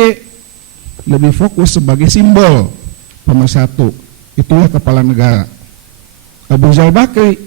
lebih fokus sebagai simbol pemersatu, itulah kepala negara. Abu Rizal Bakri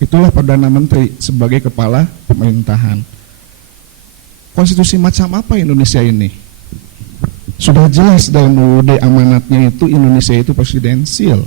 itulah Perdana Menteri sebagai kepala pemerintahan. Konstitusi macam apa Indonesia ini? Sudah jelas dalam UUD amanatnya itu Indonesia itu presidensil.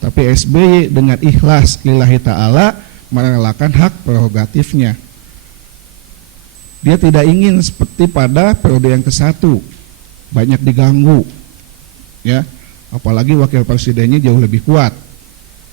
Tapi SBY dengan ikhlas lillahi ta'ala merelakan hak prerogatifnya. Dia tidak ingin seperti pada periode yang ke-1, banyak diganggu, ya. Apalagi wakil presidennya jauh lebih kuat.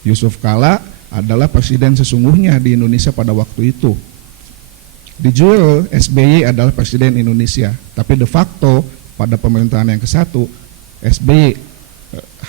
Yusuf Kala adalah presiden sesungguhnya di Indonesia pada waktu itu. Di jure SBY adalah presiden Indonesia, tapi de facto pada pemerintahan yang ke-1 SBY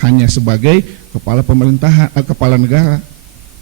hanya sebagai kepala pemerintahan, kepala negara.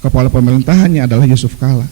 Kepala pemerintahannya adalah Yusuf Kala.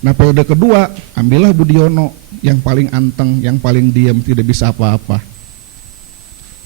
Nah, periode kedua ambillah Budiono yang paling anteng, yang paling diam, tidak bisa apa-apa.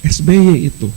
SBY itu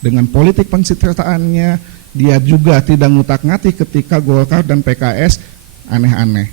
dengan politik pencitraannya dia juga tidak ngutak-ngatik ketika Golkar dan PKS aneh-aneh.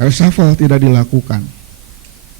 Reshuffle tidak dilakukan.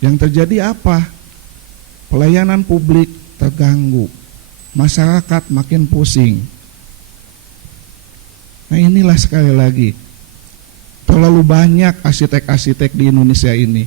Yang terjadi apa? Pelayanan publik terganggu, masyarakat makin pusing. Nah, inilah sekali lagi, terlalu banyak arsitek-arsitek di Indonesia ini.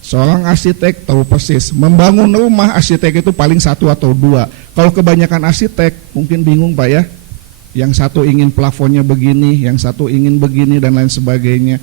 Seorang arsitek tahu persis, membangun rumah arsitek itu paling 1 atau 2. Kalau kebanyakan arsitek mungkin bingung Pak ya. Yang satu ingin plafonnya begini, yang satu ingin begini dan lain sebagainya.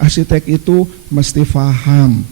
Arsitek itu mesti paham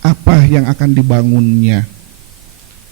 apa yang akan dibangunnya.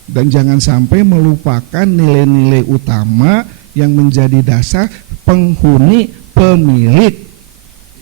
Dan jangan sampai melupakan nilai-nilai utama yang menjadi dasar penghuni pemilik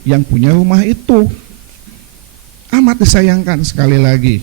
yang punya rumah itu. Amat disayangkan sekali lagi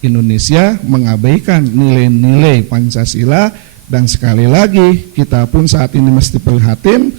Indonesia mengabaikan nilai-nilai Pancasila Dan sekali lagi, kita pun saat ini mesti prihatin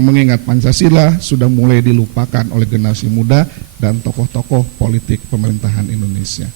mengingat Pancasila sudah mulai dilupakan oleh generasi muda dan tokoh-tokoh politik pemerintahan Indonesia.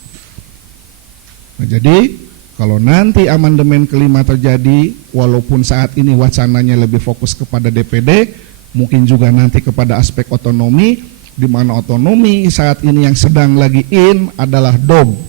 Nah, jadi kalau nanti amandemen kelima terjadi, walaupun saat ini wacananya lebih fokus kepada DPD, mungkin juga nanti kepada aspek otonomi, di mana otonomi saat ini yang sedang lagi in adalah DOB,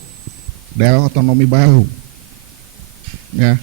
daerah otonomi baru. Ya,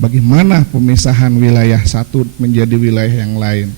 bagaimana pemisahan wilayah satu menjadi wilayah yang lain,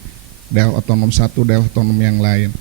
daerah otonom satu, daerah otonom yang lain.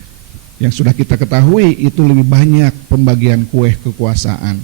Yang sudah kita ketahui itu lebih banyak pembagian kue kekuasaan.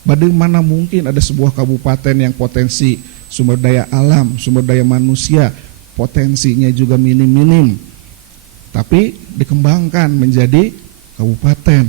Bagaimana mungkin ada sebuah kabupaten yang potensi sumber daya alam, sumber daya manusia, potensinya juga minim-minim, tapi dikembangkan menjadi kabupaten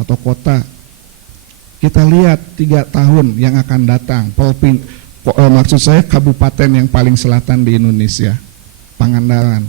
atau kota. Kita lihat 3 tahun yang akan datang, maksud saya kabupaten yang paling selatan di Indonesia, Pangandaran.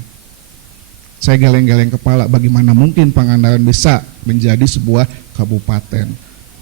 Saya geleng-geleng kepala, bagaimana mungkin Pangandaran bisa menjadi sebuah kabupaten?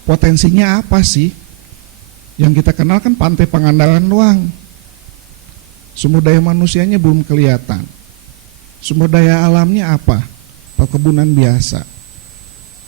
Potensinya apa sih? Yang kita kenal kan Pantai Pangandaran doang. Sumber daya manusianya belum kelihatan. Sumber daya alamnya apa? Perkebunan biasa.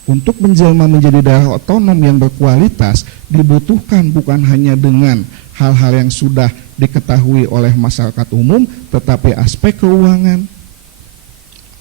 Untuk menjelma menjadi daerah otonom yang berkualitas dibutuhkan bukan hanya dengan hal-hal yang sudah diketahui oleh masyarakat umum, tetapi aspek keuangan,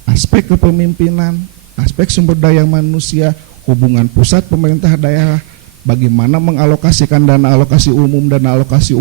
aspek kepemimpinan, aspek sumber daya manusia, hubungan pusat pemerintah daerah, bagaimana mengalokasikan dana alokasi umum, dana alokasi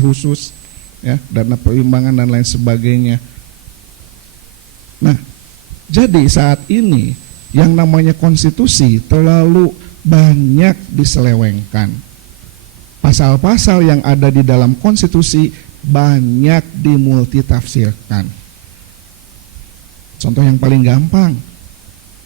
khusus, ya, dana perimbangan dan lain sebagainya. Nah, jadi saat ini yang namanya konstitusi terlalu banyak diselewengkan. Pasal-pasal yang ada di dalam konstitusi banyak dimultitafsirkan. Contoh yang paling gampang,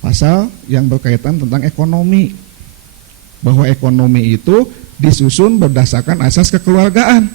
pasal yang berkaitan tentang ekonomi. Bahwa ekonomi itu disusun berdasarkan asas kekeluargaan.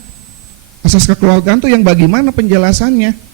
Asas kekeluargaan itu yang bagaimana penjelasannya?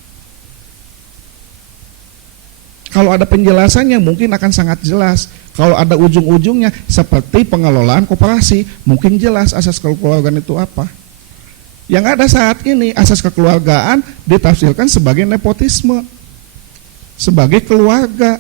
Kalau ada penjelasannya mungkin akan sangat jelas. Kalau ada ujung-ujungnya seperti pengelolaan koperasi, mungkin jelas asas kekeluargaan itu apa. Yang ada saat ini asas kekeluargaan ditafsirkan sebagai nepotisme, sebagai keluarga.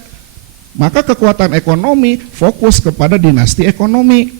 Maka kekuatan ekonomi fokus kepada dinasti ekonomi,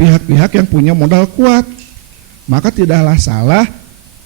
pihak-pihak yang punya modal kuat. Maka tidaklah salah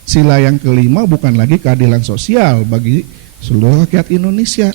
sila yang kelima bukan lagi keadilan sosial bagi seluruh rakyat Indonesia.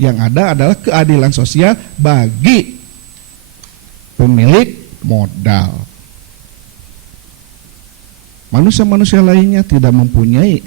Yang ada adalah keadilan sosial bagi pemilik modal. Manusia-manusia lainnya tidak mempunyai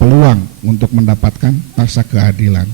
peluang untuk mendapatkan rasa keadilan.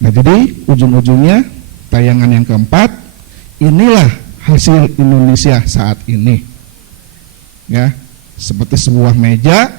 Nah, jadi ujung-ujungnya tayangan yang keempat, inilah hasil Indonesia saat ini. Ya, seperti sebuah meja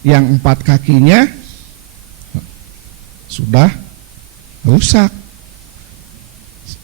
yang 4 kakinya sudah rusak.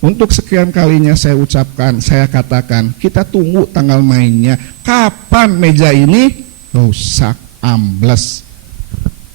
Untuk sekian kalinya saya ucapkan, saya katakan, kita tunggu tanggal mainnya. Kapan meja ini rusak, ambles?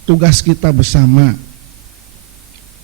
Tugas kita bersama,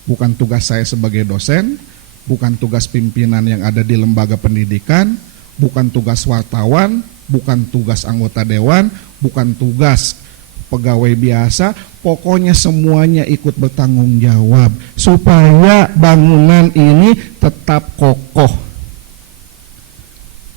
bukan tugas saya sebagai dosen, bukan tugas pimpinan yang ada di lembaga pendidikan, bukan tugas wartawan, bukan tugas anggota dewan, bukan tugas pegawai biasa, pokoknya semuanya ikut bertanggung jawab supaya bangunan ini tetap kokoh.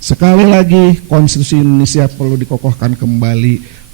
Sekali lagi, konstitusi Indonesia perlu dikokohkan kembali.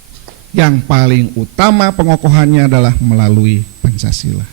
Yang paling utama pengokohannya adalah melalui Pancasila.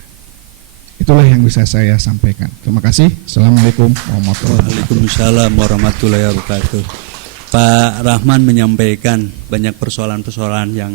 Itulah yang bisa saya sampaikan. Terima kasih. Assalamualaikum Waalaikumsalam warahmatullahi wabarakatuh. Pak Rahman menyampaikan banyak persoalan-persoalan yang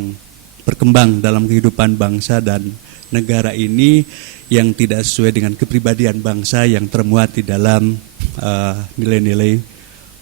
berkembang dalam kehidupan bangsa dan negara ini yang tidak sesuai dengan kepribadian bangsa yang termuat di dalam nilai-nilai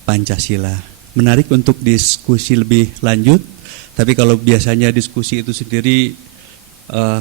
Pancasila. Menarik untuk diskusi lebih lanjut, tapi kalau biasanya diskusi itu sendiri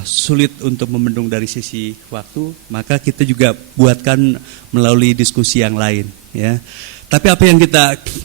sulit untuk membendung dari sisi waktu, maka kita juga buatkan melalui diskusi yang lain, ya. Tapi apa yang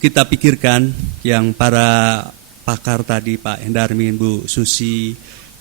kita pikirkan, yang para pakar tadi, Pak Endarmin, Bu Susi,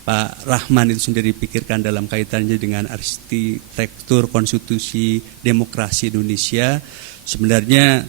Pak Rahman itu sendiri pikirkan dalam kaitannya dengan arsitektur konstitusi demokrasi Indonesia, sebenarnya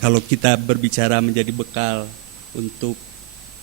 kalau kita berbicara menjadi bekal untuk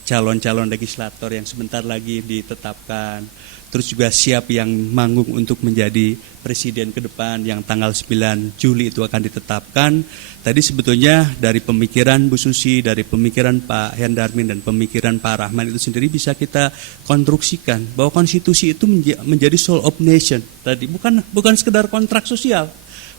calon-calon legislator yang sebentar lagi ditetapkan, terus juga siap yang manggung untuk menjadi presiden ke depan yang tanggal 9 Juli itu akan ditetapkan. Tadi sebetulnya dari pemikiran Bu Susi, dari pemikiran Pak Hendarmin dan pemikiran Pak Rahman itu sendiri bisa kita konstruksikan bahwa konstitusi itu menjadi soul of nation. Tadi bukan sekedar kontrak sosial,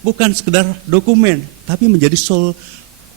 bukan sekedar dokumen, tapi menjadi soul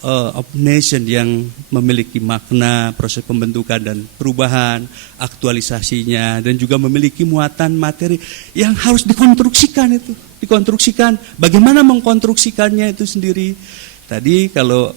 of nation yang memiliki makna proses pembentukan dan perubahan, aktualisasinya, dan juga memiliki muatan materi yang harus dikonstruksikan itu. Dikonstruksikan, bagaimana mengkonstruksikannya itu sendiri. Tadi kalau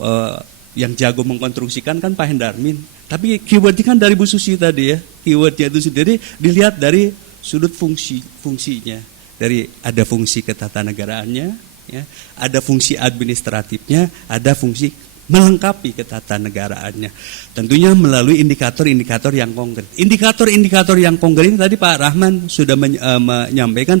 yang jago mengkonstruksikan kan Pak Hendarmin, tapi keywordnya kan dari Bu Susi tadi ya. Keywordnya itu sendiri dilihat dari sudut fungsinya. Dari ada fungsi ketatanegaraannya, ya, ada fungsi administratifnya, ada fungsi melengkapi ketatanegaraannya. Tentunya melalui indikator-indikator yang konkret. Indikator-indikator yang konkret tadi Pak Rahman sudah menyampaikan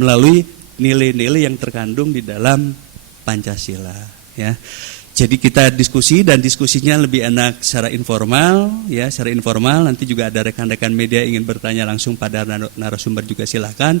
melalui nilai-nilai yang terkandung di dalam Pancasila. Ya, jadi kita diskusi dan diskusinya lebih enak secara informal, ya, secara informal. Nanti juga ada rekan-rekan media ingin bertanya langsung pada narasumber juga silakan.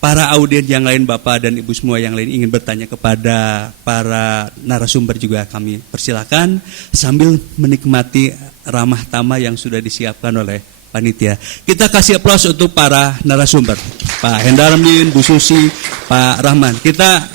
Para audien yang lain, Bapak dan Ibu semua yang lain ingin bertanya kepada para narasumber juga kami persilakan sambil menikmati ramah tamah yang sudah disiapkan oleh panitia. Kita kasih aplaus untuk para narasumber, Pak Hendarmin, Bu Susi, Pak Rahman. Kita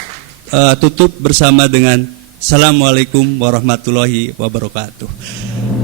tutup bersama dengan Assalamualaikum warahmatullahi wabarakatuh.